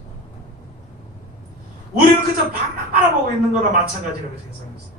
우리는 그저 밥만 빨아먹고 있는 거나 마찬가지라고 세상에서.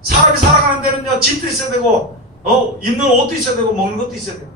사람이 살아가는 데는요, 집도 있어야 되고 입는 옷도 있어야 되고 먹는 것도 있어야 되고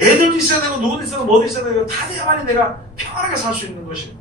애들도 있어야 되고 누구도 있어야 되고 뭐도 있어야 되고 다 돼야만이 내가 편하게 살 수 있는 것이에요.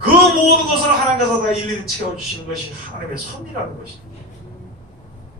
그 모든 것을 하나님께서 다 일일이 채워주시는 것이 하나님의 섭리라는 것입니다.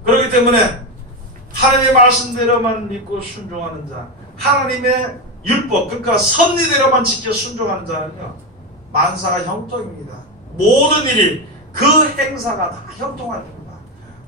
그렇기 때문에 하나님의 말씀대로만 믿고 순종하는 자, 하나님의 율법, 그러니까 섭리대로만 지켜 순종하는 자는요, 만사가 형통입니다. 모든 일이 그 행사가 다 형통합니다.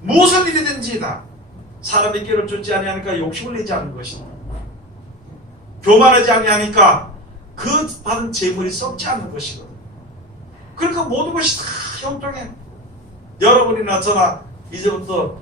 무슨 일이든지 다 사람의 길을 쫓지 아니하니까 욕심을 내지 않는 것이다. 교만하지 아니하니까 그 받은 재물이 썩지 않는 것이거든. 그러니까 모든 것이 다 형통해. 여러분이나 저나 이제부터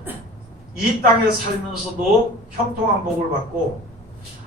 이 땅에 살면서도 형통한 복을 받고,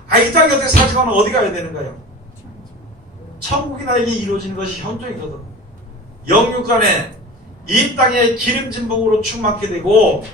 이 땅에 어떻게 살지만 어디 가야 되는가요? 천국이 나에게 이루어지는 것이 형통이거든. 영육간에 이 땅에 기름진 복으로 충만케 되고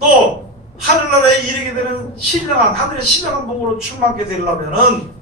또 하늘나라에 이르게 되는 신령한 하늘의 신령한 복으로 충만케 되려면은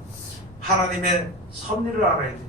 하나님의 섭리를 알아야 돼요.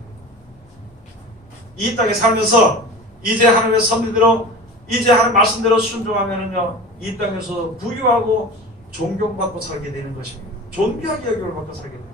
이 땅에 살면서 이제 하나님의 섭리대로 이제 하나님 말씀대로 순종하면은요, 이 땅에서 부유하고 존경받고 살게 되는 것입니다. 존귀하게 여김을 받고 살게 됩니다.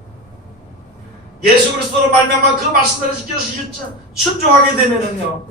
예수 그리스도로 말미암아 그 말씀대로 지켜서 순종하게 되면은요,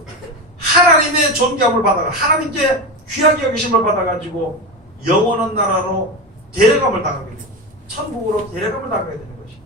하나님의 존귀함을 받아가 하나님께 귀하게 여기심을 받아가지고 영원한 나라로 데려감을 당하게 됩니다. 천국으로 데려감을 당하게 되는 것입니다.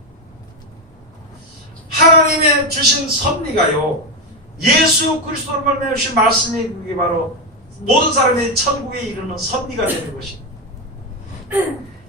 하나님의 주신 섭리가요, 예수 그리스도로 말미암아 주신 말씀이 그게 바로 모든 사람이 천국에 이르는 섭리가 되는 것입니다.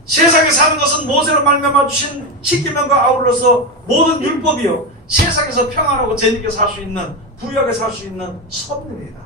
세상에 사는 것은 모세로 말미암아 주신 십계명과 아울러서 모든 율법이요, 세상에서 평안하고 재밌게 살 수 있는, 부유하게 살 수 있는 섭리입니다.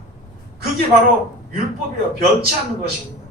그게 바로 율법이요, 변치 않는 것입니다.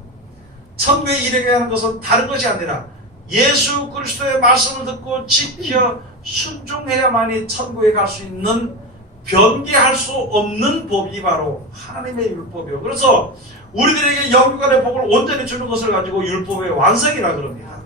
천국에 이르게 하는 것은 다른 것이 아니라 예수 그리스도의 말씀을 듣고 지켜 순종해야만이 천국에 갈 수 있는, 변개할 수 없는 법이 바로 하나님의 율법이요. 그래서 우리들에게 영육간의 복을 온전히 주는 것을 가지고 율법의 완성이라 그럽니다.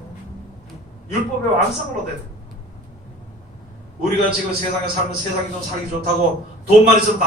율법의 완성을 얻어야 돼요. 우리가 지금 세상에 살면 세상이 좀 살기 좋다고 돈만 있으면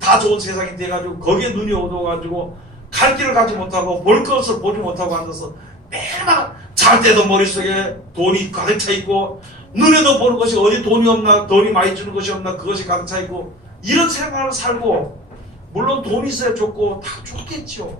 다 좋은 세상이 돼가지고 거기에 눈이 어두워가지고 갈 길을 가지 못하고 볼 것을 보지 못하고 앉아서 매일만 잘 때도 머릿속에 돈이 가득 차 있고 눈에도 보는 것이 어디 돈이 없나, 돈이 많이 주는 것이 없나, 그것이 가득 차 있고 이런 생활을 살고, 물론 돈이 있어야 좋고 다 좋겠죠.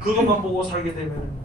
그것만 보고 살게 되면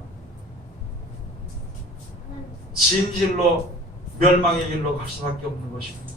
진실로 멸망의 길로 갈 수밖에 없는 것입니다.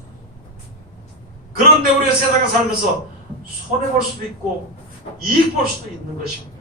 그런데 우리가 세상에 살면서 손해볼 수도 있고 이익 볼 수도 있는 것입니다.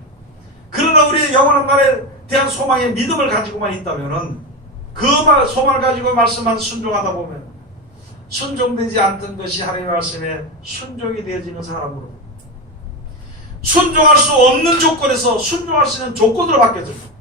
그러나 우리의 영원한 날에 대한 소망의 믿음을 가지고만 있다면은 그 소망을 가지고 말씀만 순종하다 보면 순종되지 않던 것이 하나님의 말씀에 순종이 되어지는 사람으로, 순종할 수 없는 조건에서 순종할 수 있는 조건으로 바뀌어집니다.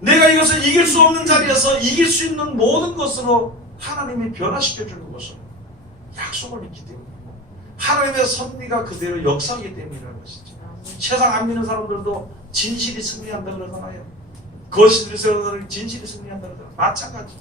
내가 이것을 이길 수 없는 자리에서 이길 수 있는 모든 것으로 하나님이 변화시켜 주는 것으로 약속을 믿기 때문에 하나님의 섭리가 그대로 역사하기 때문이라는 것이죠. 세상 안 믿는 사람들도 진실이 승리한다 그러잖아요. 거짓들이 세우는 진실이 승리한다 그러잖아요. 마찬가지.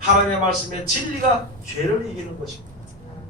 하나님의 말씀의 진리가 죄를 이기는 것입니다.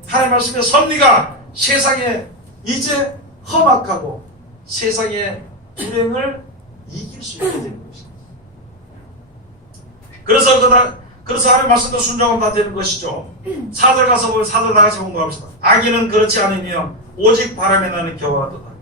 하나님의 말씀의 섭리가 세상에 이제 험악하고 세상의 불행을 이길 수 있게 되는 것입니다. 그래서 하나님의 말씀도 순종하면 다 되는 것이죠. 4절 가서 보면 4절 다같이 공부합시다. 악인은 그렇지 않으며 오직 바람에 나는 겨와 같도다.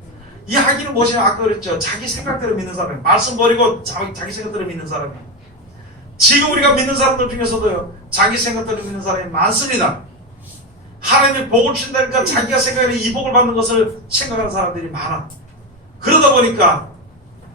이 악인은 무엇이냐? 아까 그랬죠. 자기 생각대로 믿는 사람이, 말씀 버리고 자기 생각대로 믿는 사람이. 지금 우리가 믿는 사람들 중에서도요, 자기 생각대로 믿는 사람이 많습니다. 하나님이 복을 주신다니까 자기가 생각하는 이 복을 받는 것을 생각하는 사람들이 많아. 그러다 보니까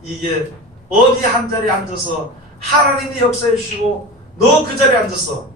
이게 어디 한 자리에 앉아서 하나님이 역사해 주시고 너 그 자리에 앉았어.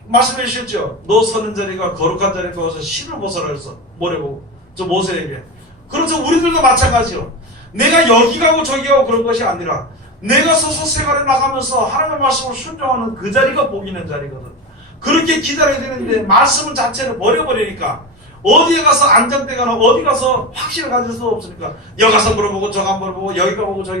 말씀해 주셨죠. 너 서는 자리가 거룩한 자리에 가서 신을 벗어라 해서 뭐래 보고 저 모세에게. 그래서 우리들도 마찬가지요. 내가 여기 가고 저기 가고 그런 것이 아니라 내가 서서 생활에 나가면서 하나님의 말씀을 순종하는 그 자리가 복 있는 자리거든. 그렇게 기다려야 되는데 말씀 자체를 버려버리니까 어디에 가서 안정되거나 어디 가서 확신을 가질 수 없으니까 여기 가서 물어보고 저기 가서 물어보고 여기 가보고 저기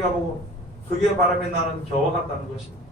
가보고 그게 바람에 나는 겨와 같다는 것입니다.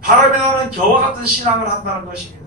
바람에 나는 겨와 같은 신앙을 한다는 것입니다.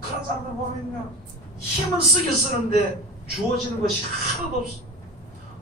그런 사람들 보면요, 힘은 쓰긴 쓰는데 주어지는 것이 하나도 없어.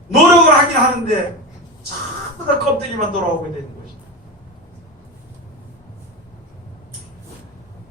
노력을 하긴 하는데 전부 다 껍데기만 돌아오게 되는 것입니다.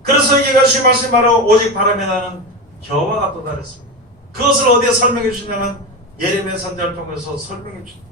그래서 이게 주신 말씀이 바로 오직 바람에 나는 겨와 같도다 그랬습니다. 그것을 어디에 설명해 주시냐면 예레미야 선지자를 통해서 설명해 주십니다.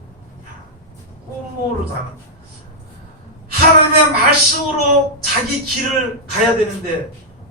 꿈으로 사는, 하나님의 말씀으로 자기 길을 가야 되는데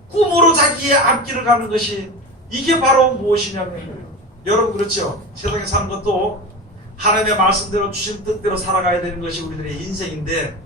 꿈으로 자기의 앞길을 가는 것이 이게 바로 무엇이냐면, 여러분 그렇죠? 세상에 사는 것도 하나님의 말씀대로 주신 뜻대로 살아가야 되는 것이 우리들의 인생인데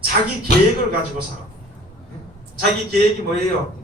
자기 계획을 가지고 살아. 자기 계획이 뭐예요?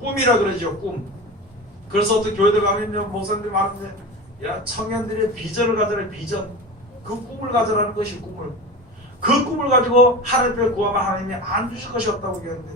꿈이라 그러죠. 꿈. 그래서 어떤 교회들 가면 목사님들이 말하는데 야, 청년들의 비전을 가져라. 비전. 그 꿈을 가져라는 것이 꿈을. 그 꿈을 가지고 하나님을 구하면 하나님이 안 주실 것이 없다고 얘기하는데,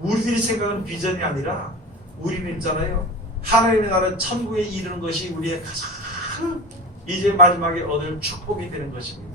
우리들이 생각하는 비전이 아니라 우리는 있잖아요, 하나님의 나라 천국에 이르는 것이 우리의 가장 이제 마지막에 얻을 축복이 되는 것입니다.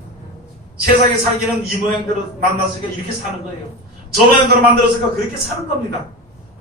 세상에 살기는 이 모양대로 만났으니까 이렇게 사는 거예요. 저 모양대로 만들었으니까 그렇게 사는 겁니다.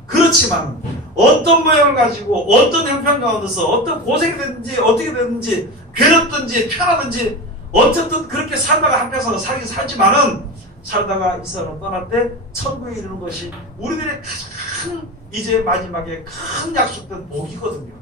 그렇지만 어떤 모양을 가지고 어떤 형편 가운데서 어떤 고생이 됐든지 어떻게 됐든지 괴롭든지 편하든지 어쨌든 그렇게 살다가 한평생 살지만은 살다가 이 사람을 떠날 때 천국에 이르는 것이 우리들의 가장 이제 마지막에 큰 약속된 복이거든요.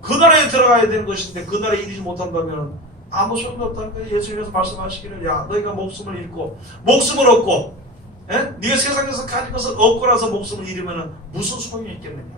그 나라에 들어가야 되는 것인데 그 나라에 이르지 못한다면 아무 소용도 없다는 거예요. 예수님께서 말씀하시기를 야, 너희가 목숨을 잃고 목숨을 얻고 네가 세상에서 가진 것을 얻고 나서 목숨을 잃으면 무슨 소용이 있겠느냐.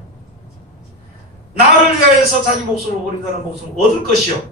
나를 위하여서 자기 목숨을 버린다는 목숨을 얻을 것이요,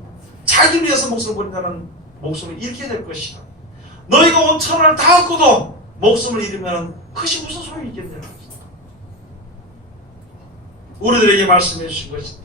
자기를 위해서 목숨을 버린다는 목숨을 잃게 될 것이다. 너희가 온 천하를 다 얻고도 목숨을 잃으면 그것이 무슨 소용이 있겠느냐. 우리들에게 말씀해 주신 것이다.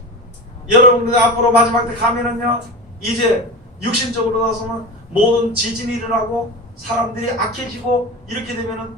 여러분들 앞으로 마지막 때 가면은요, 이제 육신적으로 나서는 모든 지진이 일어나고 사람들이 악해지고 이렇게 되면은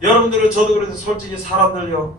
여러분들은 저도 그래서 솔직히 사람들요,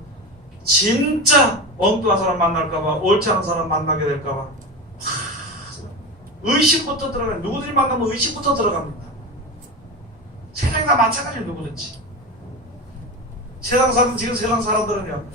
진짜 엉뚱한 사람 만날까봐, 옳지 않은 사람 만나게 될까봐 의심부터 들어가요. 누구들이 만나면 의심부터 들어갑니다. 세상이 다 마찬가지예요. 누구든지. 지금 세상 사람들은요,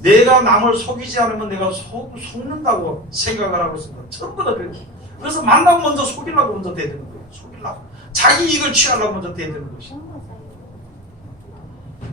내가 남을 속이지 않으면 내가 속는다고 생각을 하고 있습니다. 전부 다 그래요. 그래서 만나고 먼저 속이려고 먼저 대드는 거예요. 속이려고. 자기 이익을 취하려고 먼저 대드는 것이죠.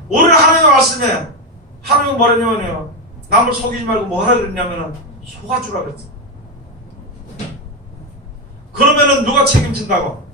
오늘 하나님의 말씀에 하나님은 뭐라냐면요, 남을 속이지 말고 뭐 하라 그랬냐면은 속아주라 그랬어요. 그러면은 누가 책임진다고?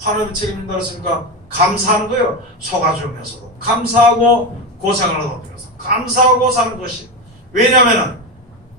하나님이 책임진다고 했으니까 감사하는 거예요. 속아주면서도 감사하고 고생을 하면서 감사하고 사는 것이. 왜냐하면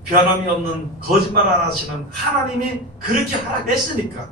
변함이 없는 거짓말 안 하시는 하나님이 그렇게 하라 했으니까,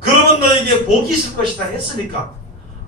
그러면 너에게 복이 있을 것이다 했으니까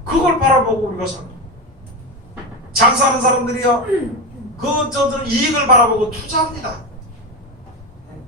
그걸 바라보고 우리가 사는. 장사하는 사람들이요, 저들 이익을 바라보고 투자합니다.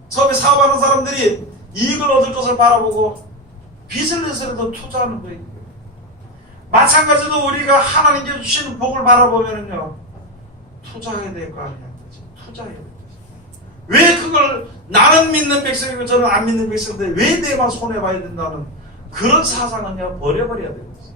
처음에 사업하는 사람들이 이익을 얻을 것을 바라보고 빚을 내서라도 투자하는 거예요. 마찬가지로 우리가 하나님께 주시는 복을 바라보면요, 투자해야 될 거 아니냐. 투자해야 될 거지. 왜 그걸 나는 믿는 백성이고 저는 안 믿는 백성인데 왜 내만 손해봐야 된다는 그런 사상은요, 버려버려야 되는 거지.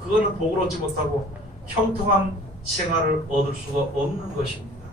그거는 복을 얻지 못하고 형통한 생활을 얻을 수가 없는 것입니다.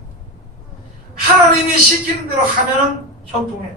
하나님이 시키는 대로 하면은 형통해.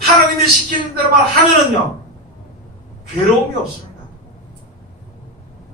하나님이 시키는 대로만 하면은요, 괴로움이 없습니다.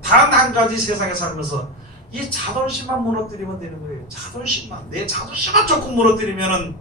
단 한 가지 세상에 살면서 이 자존심만 무너뜨리면 되는 거예요. 자존심만. 내 자존심만 조금 무너뜨리면은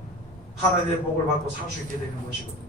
하나님의 복을 받고 살 수 있게 되는 것이거든요.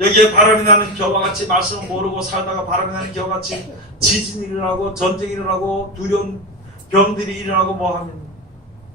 여기에 바람이 나는 겨와 같이 말씀을 모르고 살다가 바람이 나는 겨와 같이 지진이 일어나고 전쟁이 일어나고 두려운 병들이 일어나고 뭐 하면,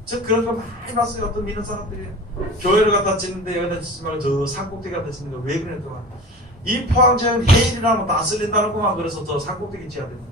저 그런 거 많이 봤어요. 어떤 믿는 사람들이 교회를 갖다 짓는데 여기다 짓지 말고 저 산꼭대기 갖다 짓는 거 왜 그랬더만, 이 포항제는 해일이라면 다 쓸린다는구만. 그래서 저 산꼭대기 지어야 된다.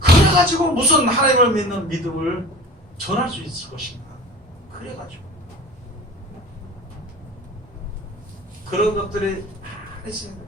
그래가지고 무슨 하나님을 믿는 믿음을 전할 수 있을 것입니다. 그래가지고 그런 것들이 많이 있습니다.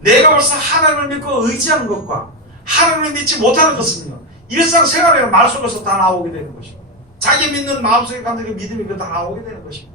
내가 벌써 하나님을 믿고 의지하는 것과 하나님을 믿지 못하는 것은요, 일상생활에 말 속에서 다 나오게 되는 것입니다. 자기 믿는 마음속에 감정의 믿음이 다 나오게 되는 것입니다.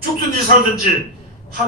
죽든지 살든지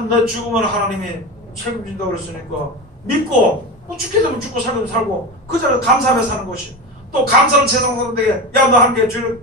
내 죽으면 하나님이 책임진다고 그랬으니까 믿고, 죽게 되면 죽고 살게 되면 살고 그 자리에 감사하며 사는 것이, 또 감사는 세상 사람들에게 야 너 한 개 주일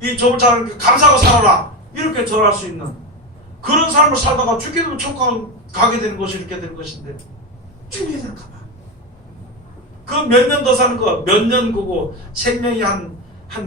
이 좁은 자를 감사하고 살아라 이렇게 전할 수 있는 그런 삶을 살다가 죽게 되면 천국 가게 되는 것이 이렇게 되는 것인데, 죽게 되는 가봐. 그 몇 년 더 사는 거, 몇 년 그거 생명이 한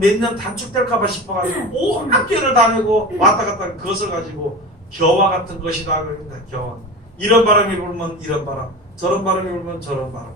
몇 년 단축될까봐 싶어가지고 온 학교를 다니고 왔다 갔다 하는 그것을 가지고 겨와 같은 것이다 그럽니다. 겨와. 이런 바람이 불면 이런 바람, 저런 바람이 불면 저런 바람.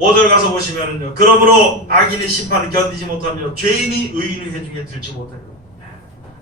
5절 가서 보시면은요, 그러므로 악인의 심판을 견디지 못하며 죄인이 의인의 회중에 들지 못해요.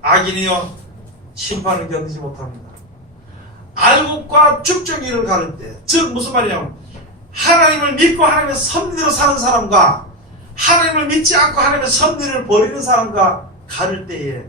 악인이요 심판을 견디지 못합니다. 알곡과 쭉정이를 가를 때, 즉 무슨 말이냐면 하나님을 믿고 하나님의 섭리대로 사는 사람과 하나님을 믿지 않고 하나님의 섭리를 버리는 사람과 가를 때에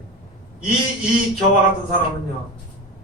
이 겨와 같은 사람은요,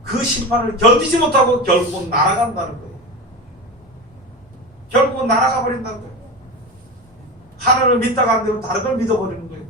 그 심판을 견디지 못하고 결국은 날아간다는 거예요. 결국은 날아가 버린다는 거예요. 하나님을 믿다가 안 되면 다른 걸 믿어버리는 거예요.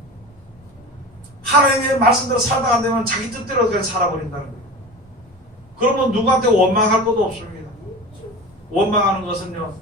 하나님의 말씀대로 살다가 안 되면 자기 뜻대로 그냥 살아버린다는 거예요. 그러면 누구한테 원망할 것도 없습니다. 원망하는 것은요,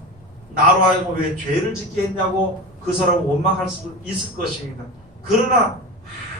나로 하여금 왜 죄를 짓게 했냐고 그 사람을 원망할 수 있을 것입니다. 그러나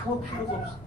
아무 필요도 없어요.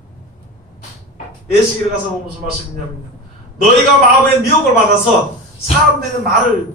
에스겔에 가서 보면 무슨 말씀이냐면요, 너희가 마음에 미혹을 받아서 사람들의 말을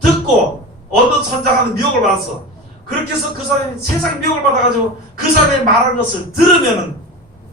듣고 얻어 선장하는 미혹을 받았어. 그렇게 해서 그 사람이 세상에 미혹을 받아가지고 그 사람이 말하는 것을 들으면은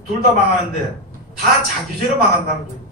둘 다 망하는데 다 자기 죄로 망한다는 거예요.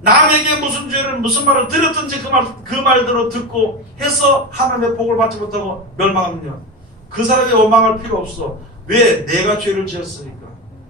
남에게 무슨 죄를 무슨 말을 들었든지 그 말대로 듣고 해서 하나님의 복을 받지 못하고 멸망하면요, 그 사람이 원망할 필요 없어. 왜? 내가 죄를 지었으니까.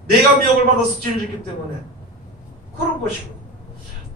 내가 미혹을 받아서 죄를 짓기 때문에 그런 것이고,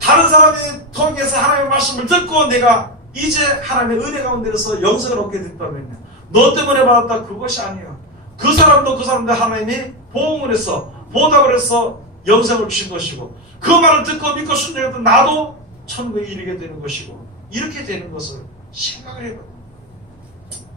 다른 사람이 통해서 하나님의 말씀을 듣고 내가 이제 하나님의 은혜 가운데서 영생을 얻게 됐다면요, 너 때문에 받았다 그것이 아니야. 그 사람도 그 사람도 하나님이 보응을 해서 보답을 해서 영생을 주신 것이고, 그 말을 듣고 믿고 순종했던 나도 천국에 이르게 되는 것이고, 이렇게 되는 것을 생각을 해봐요.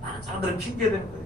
많은 사람들은 핑계대는 거예요.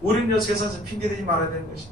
우리는 세상에서 핑계대지 말아야 되는 것이.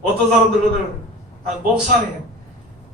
어떤 사람들은 목사님,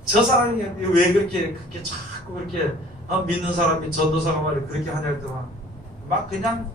저 사람이 왜 그렇게 자꾸 그렇게 믿는 사람이 전도사가 말이야 그렇게 하냐 했더만 막 그냥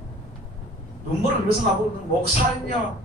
눈물을 흘려서 나보는 목사님이야.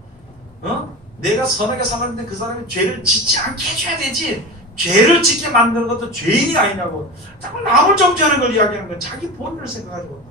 내가 선하게 살았는데 그 사람이 죄를 짓지 않게 해줘야 되지. 죄를 짓게 만드는 것도 죄인이 아니냐고. 자꾸 남을 정죄하는 걸 이야기하는 거야. 자기 본인을 생각하지고.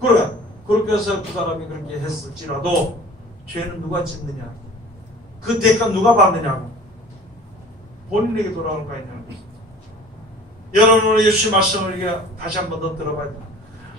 그래. 그렇게 해서 그 사람이 그렇게 했을지라도 죄는 누가 짓느냐. 그 대가 누가 받느냐고. 본인에게 돌아오는 거 아니냐는 거지. 여러분, 오늘 예수의 말씀을 다시 한 번 더 들어봐야 돼.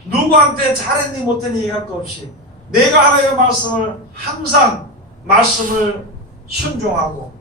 누구한테 잘했니 못했니 얘기할 거 없이 내가 하나님의 말씀을 항상 말씀을 순종하고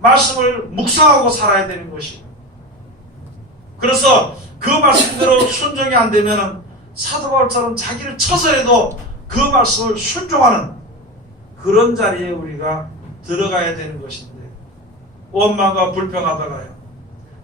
말씀을 묵상하고 살아야 되는 것이에요. 그래서 그 말씀대로 순종이 안 되면 사도 바울처럼 자기를 쳐서라도 그 말씀을 순종하는 그런 자리에 우리가 들어가야 되는 것인데, 원망과 불평하다가요,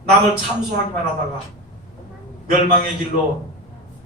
남을 참수하기만 하다가 멸망의 길로,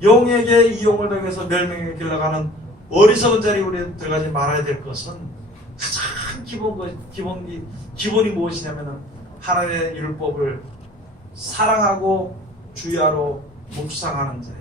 용에게 이용을 당해서 멸망의 길로 가는 어리석은 자리에 우리 들어가지 말아야 될 것은, 가장 기본이 무엇이냐면 하나님의 율법을 사랑하고 주야로 묵상하는 자예요.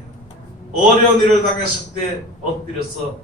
어려운 일을 당했을 때 엎드려서,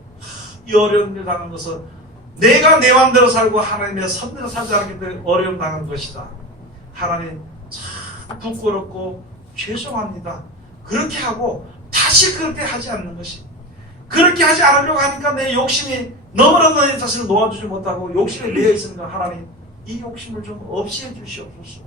이 어려운 일을 당한 것은 내가 내 마음대로 살고 하나님의 섭리로 살지 않기 때문에 어려움 당한 것이다. 하나님 참 부끄럽고 죄송합니다. 그렇게 하고 다시 그렇게 하지 않는 것이, 그렇게 하지 않으려고 하니까 내 욕심이 너무나도 내 자신을 놓아주지 못하고 욕심에 매여 있으니까, 하나님 이 욕심을 좀 없이 해주시옵소서.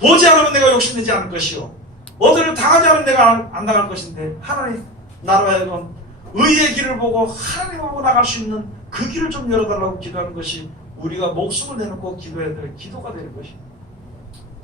보지 않으면 내가 욕심내지 않을 것이요, 어디를 당하지 않으면 내가 안 나갈 것인데, 하나님 나로 하여금 의의 길을 보고 하나님을 보고 나갈 수 있는 그 길을 좀 열어달라고 기도하는 것이 우리가 목숨을 내놓고 기도해야 될 기도가 되는 것입니다.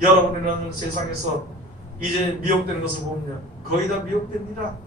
여러분이라는 세상에서 이제 미혹되는 것을 보면 거의 다 미혹됩니다.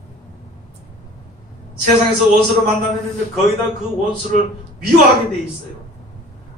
세상에서 원수를 만나면 거의 다 그 원수를 미워하게 돼 있어요.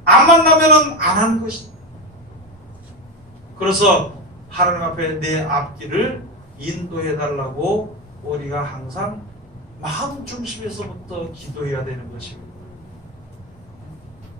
안 만나면 안 하는 것입니다. 그래서 하나님 앞에 내 앞길을 인도해 달라고 우리가 항상 마음 중심에서부터 기도해야 되는 것입니다.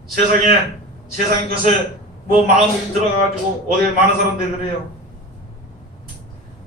세상의 것에 마음이 들어가가지고 어디에 많은 사람들이 그래요.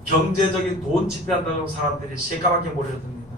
경제적인 돈 집회한다고 사람들이 새까맣게 몰려듭니다.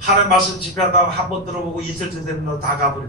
하나님 말씀 집회한다고 한 번 들어보고 이틀째 되면 다 가버려.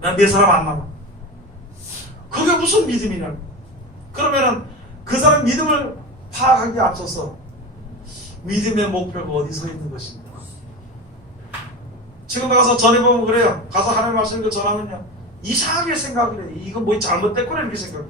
난 내 사람 안 남아. 그게 무슨 믿음이냐. 그러면은 그 사람 믿음을 파악하기에 앞서서 믿음의 목표가 어디서 있는 것인가. 지금 가서 전해보면 그래요. 가서 하나님 말씀을 전하면요, 이상하게 생각을 해. 이거 뭐 잘못됐구나 이렇게 생각해.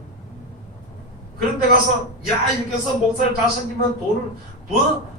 그런데 가서 야 이렇게 해서 목사를 잘생기면 돈을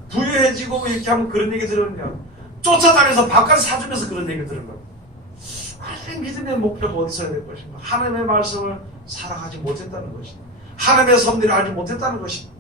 부유해지고 이렇게 하면 그런 얘기 들으면요, 쫓아다녀서 밥까지 사주면서 그런 얘기 들은 거예요. 아니, 믿음의 목표가 어디서 해야 될 것인가. 하나님의 말씀을 살아가지 못했다는 것입니다. 하나님의 섭리를 알지 못했다는 것입니다.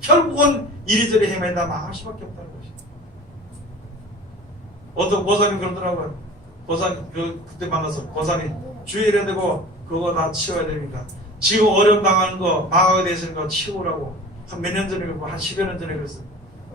결국은 이리저리 헤매다 망할 수밖에 없다는 것입니다. 어떤 고사님 그러더라고요. 고사님 그때 만나서 고사님 주일에 되고 그거 다 치워야 됩니까? 지금 어려움 당하는 거 망하게 돼 있으니까 치우라고 한 몇 년 전에 그랬고 한 10여 년 전에 그랬어요.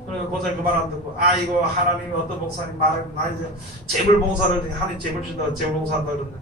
그러니까 고사님 그 말 안 듣고 이거 하나님이 어떤 목사님 말하면 나 이제 재물봉사를 하나님 재물 준다 재물봉사한다 그러는데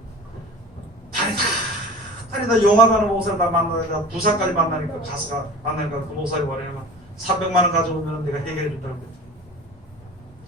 다니다 용화가는 목사를 다 만나니까 부산까지 만나니까 가서가 만나니까 그 목사님 뭐냐면 300만 원 가져오면 내가 해결해 준다고 그랬죠.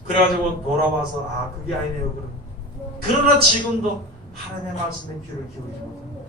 그래가지고 돌아와서 그게 아니네요. 그러나 지금도 하나님의 말씀에 귀를 기울이지 못합니다.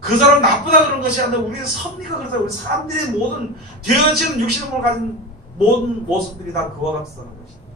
그 사람 나쁘다 그런 것이 아니라 우리의 섭리가 그렇다. 우리 사람들의 모든 되어지는 육신의 몸을 가진 모든 모습들이 다 그와 같다는 것입니다.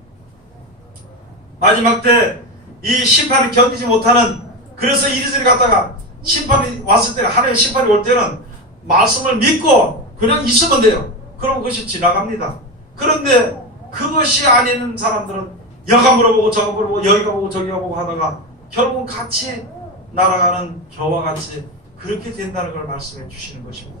마지막 때 이 심판을 견디지 못하는, 그래서 이리저리 갔다가 심판이 왔을 때, 하나님의 심판이 올 때는 말씀을 믿고 그냥 있으면 돼요. 그럼 그것이 지나갑니다. 그런데 그것이 아닌 사람들은 여가 물어보고 저가 물어보고 여기가 보고 저기가 보고 하다가 결국은 같이 날아가는 겨와 같이 그렇게 된다는 걸 말씀해 주시는 것입니다.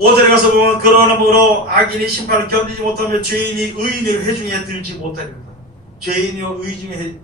5절에 가서 보면 그러므로 악인이 심판을 견디지 못하며 죄인이 의인의 회중에 들지 못하리로다. 죄인이요 의중에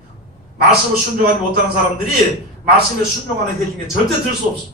말씀을 순종하지 못하는 사람들이 말씀에 순종하는 회중에 절대 들 수 없어.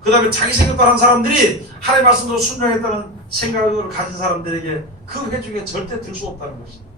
그 다음에 자기 생각도 하는 사람들이 하나님의 말씀으로 순종했다는 생각을 가진 사람들에게 그 회중에 절대 들 수 없다는 것입니다.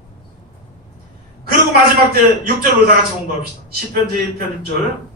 그리고 마지막 때 6절을 다 같이 공부합시다. 10편 제1편 6절.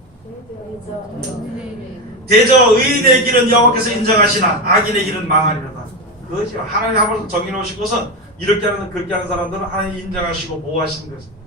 대저 의인의 길은 여호와께서 인정하시나 악인의 길은 망하리로다. 그거죠. 하나님 앞에서 정해놓으신 것은 이렇게 하는 그렇게 하는 사람들은 하나님 인정하시고 보호하시는 것입니다.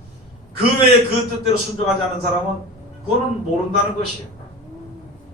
그 외에 그 뜻대로 순종하지 않은 사람은 그거는 모른다는 것이에요.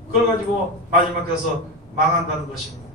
그걸 가지고 마지막에서 망한다는 것입니다.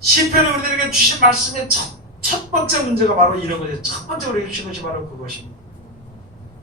시편이 우리들에게 주신 말씀의 첫 번째 문제가 바로 이런 거죠. 첫 번째 우리에게 주신 것이 바로 그것입니다.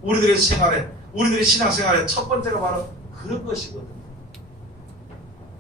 우리들의 생활에, 우리들의 신앙생활에 첫 번째가 바로 그런 것이거든요.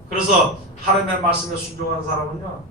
그래서 하나님의 말씀에 순종하는 사람은요,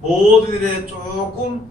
모든 일에 조금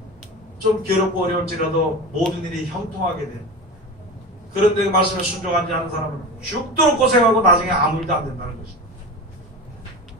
좀 괴롭고 어려울지라도 모든 일이 형통하게 돼요. 그런데 그 말씀에 순종하지 않는 사람은 죽도록 고생하고 나중에 아무 일도 안 된다는 것입니다.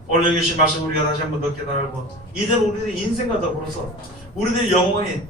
오늘 여기 주신 말씀 우리가 다시 한번 더 깨달고 이들 우리들의 인생과 더불어서 우리들의 영혼이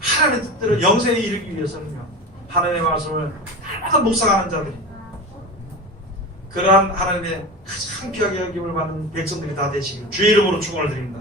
하나님의 뜻대로 영생에 이르기 위해서는요 하나님의 말씀을 날마다 묵상하는 자들이 그러한 하나님의 가장 귀하게 여김을 받는 백성들이 다 되시길 주의 이름으로 축원을 드립니다.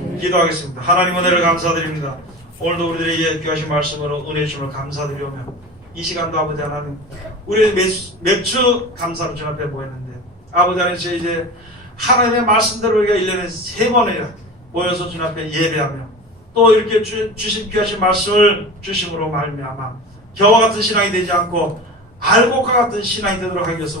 기도하겠습니다. 하나님 은혜를 감사드립니다. 오늘도 우리들에게 귀하신 말씀으로 은혜 주심을 감사드리오며 이 시간도 아버지 하나님 우리 매주 감사로 주 앞에 모였는데 아버지 하나님 이제 하나님의 말씀대로 우리가 1년에 3번이나 모여서 주 앞에 예배하며 또 이렇게 주신 귀하신 말씀을 주심으로 말미암아 겨와 같은 신앙이 되지 않고 알곡과 같은 신앙이 되도록 하기 위해서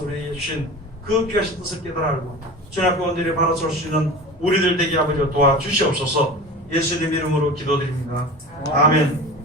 우리에게 주신 그 귀하신 뜻을 깨달아 알고 주 앞에 온전히 바라설 수 있는 우리들 되게 아버지 도와주시옵소서. 예수님 이름으로 기도드립니다. 아멘.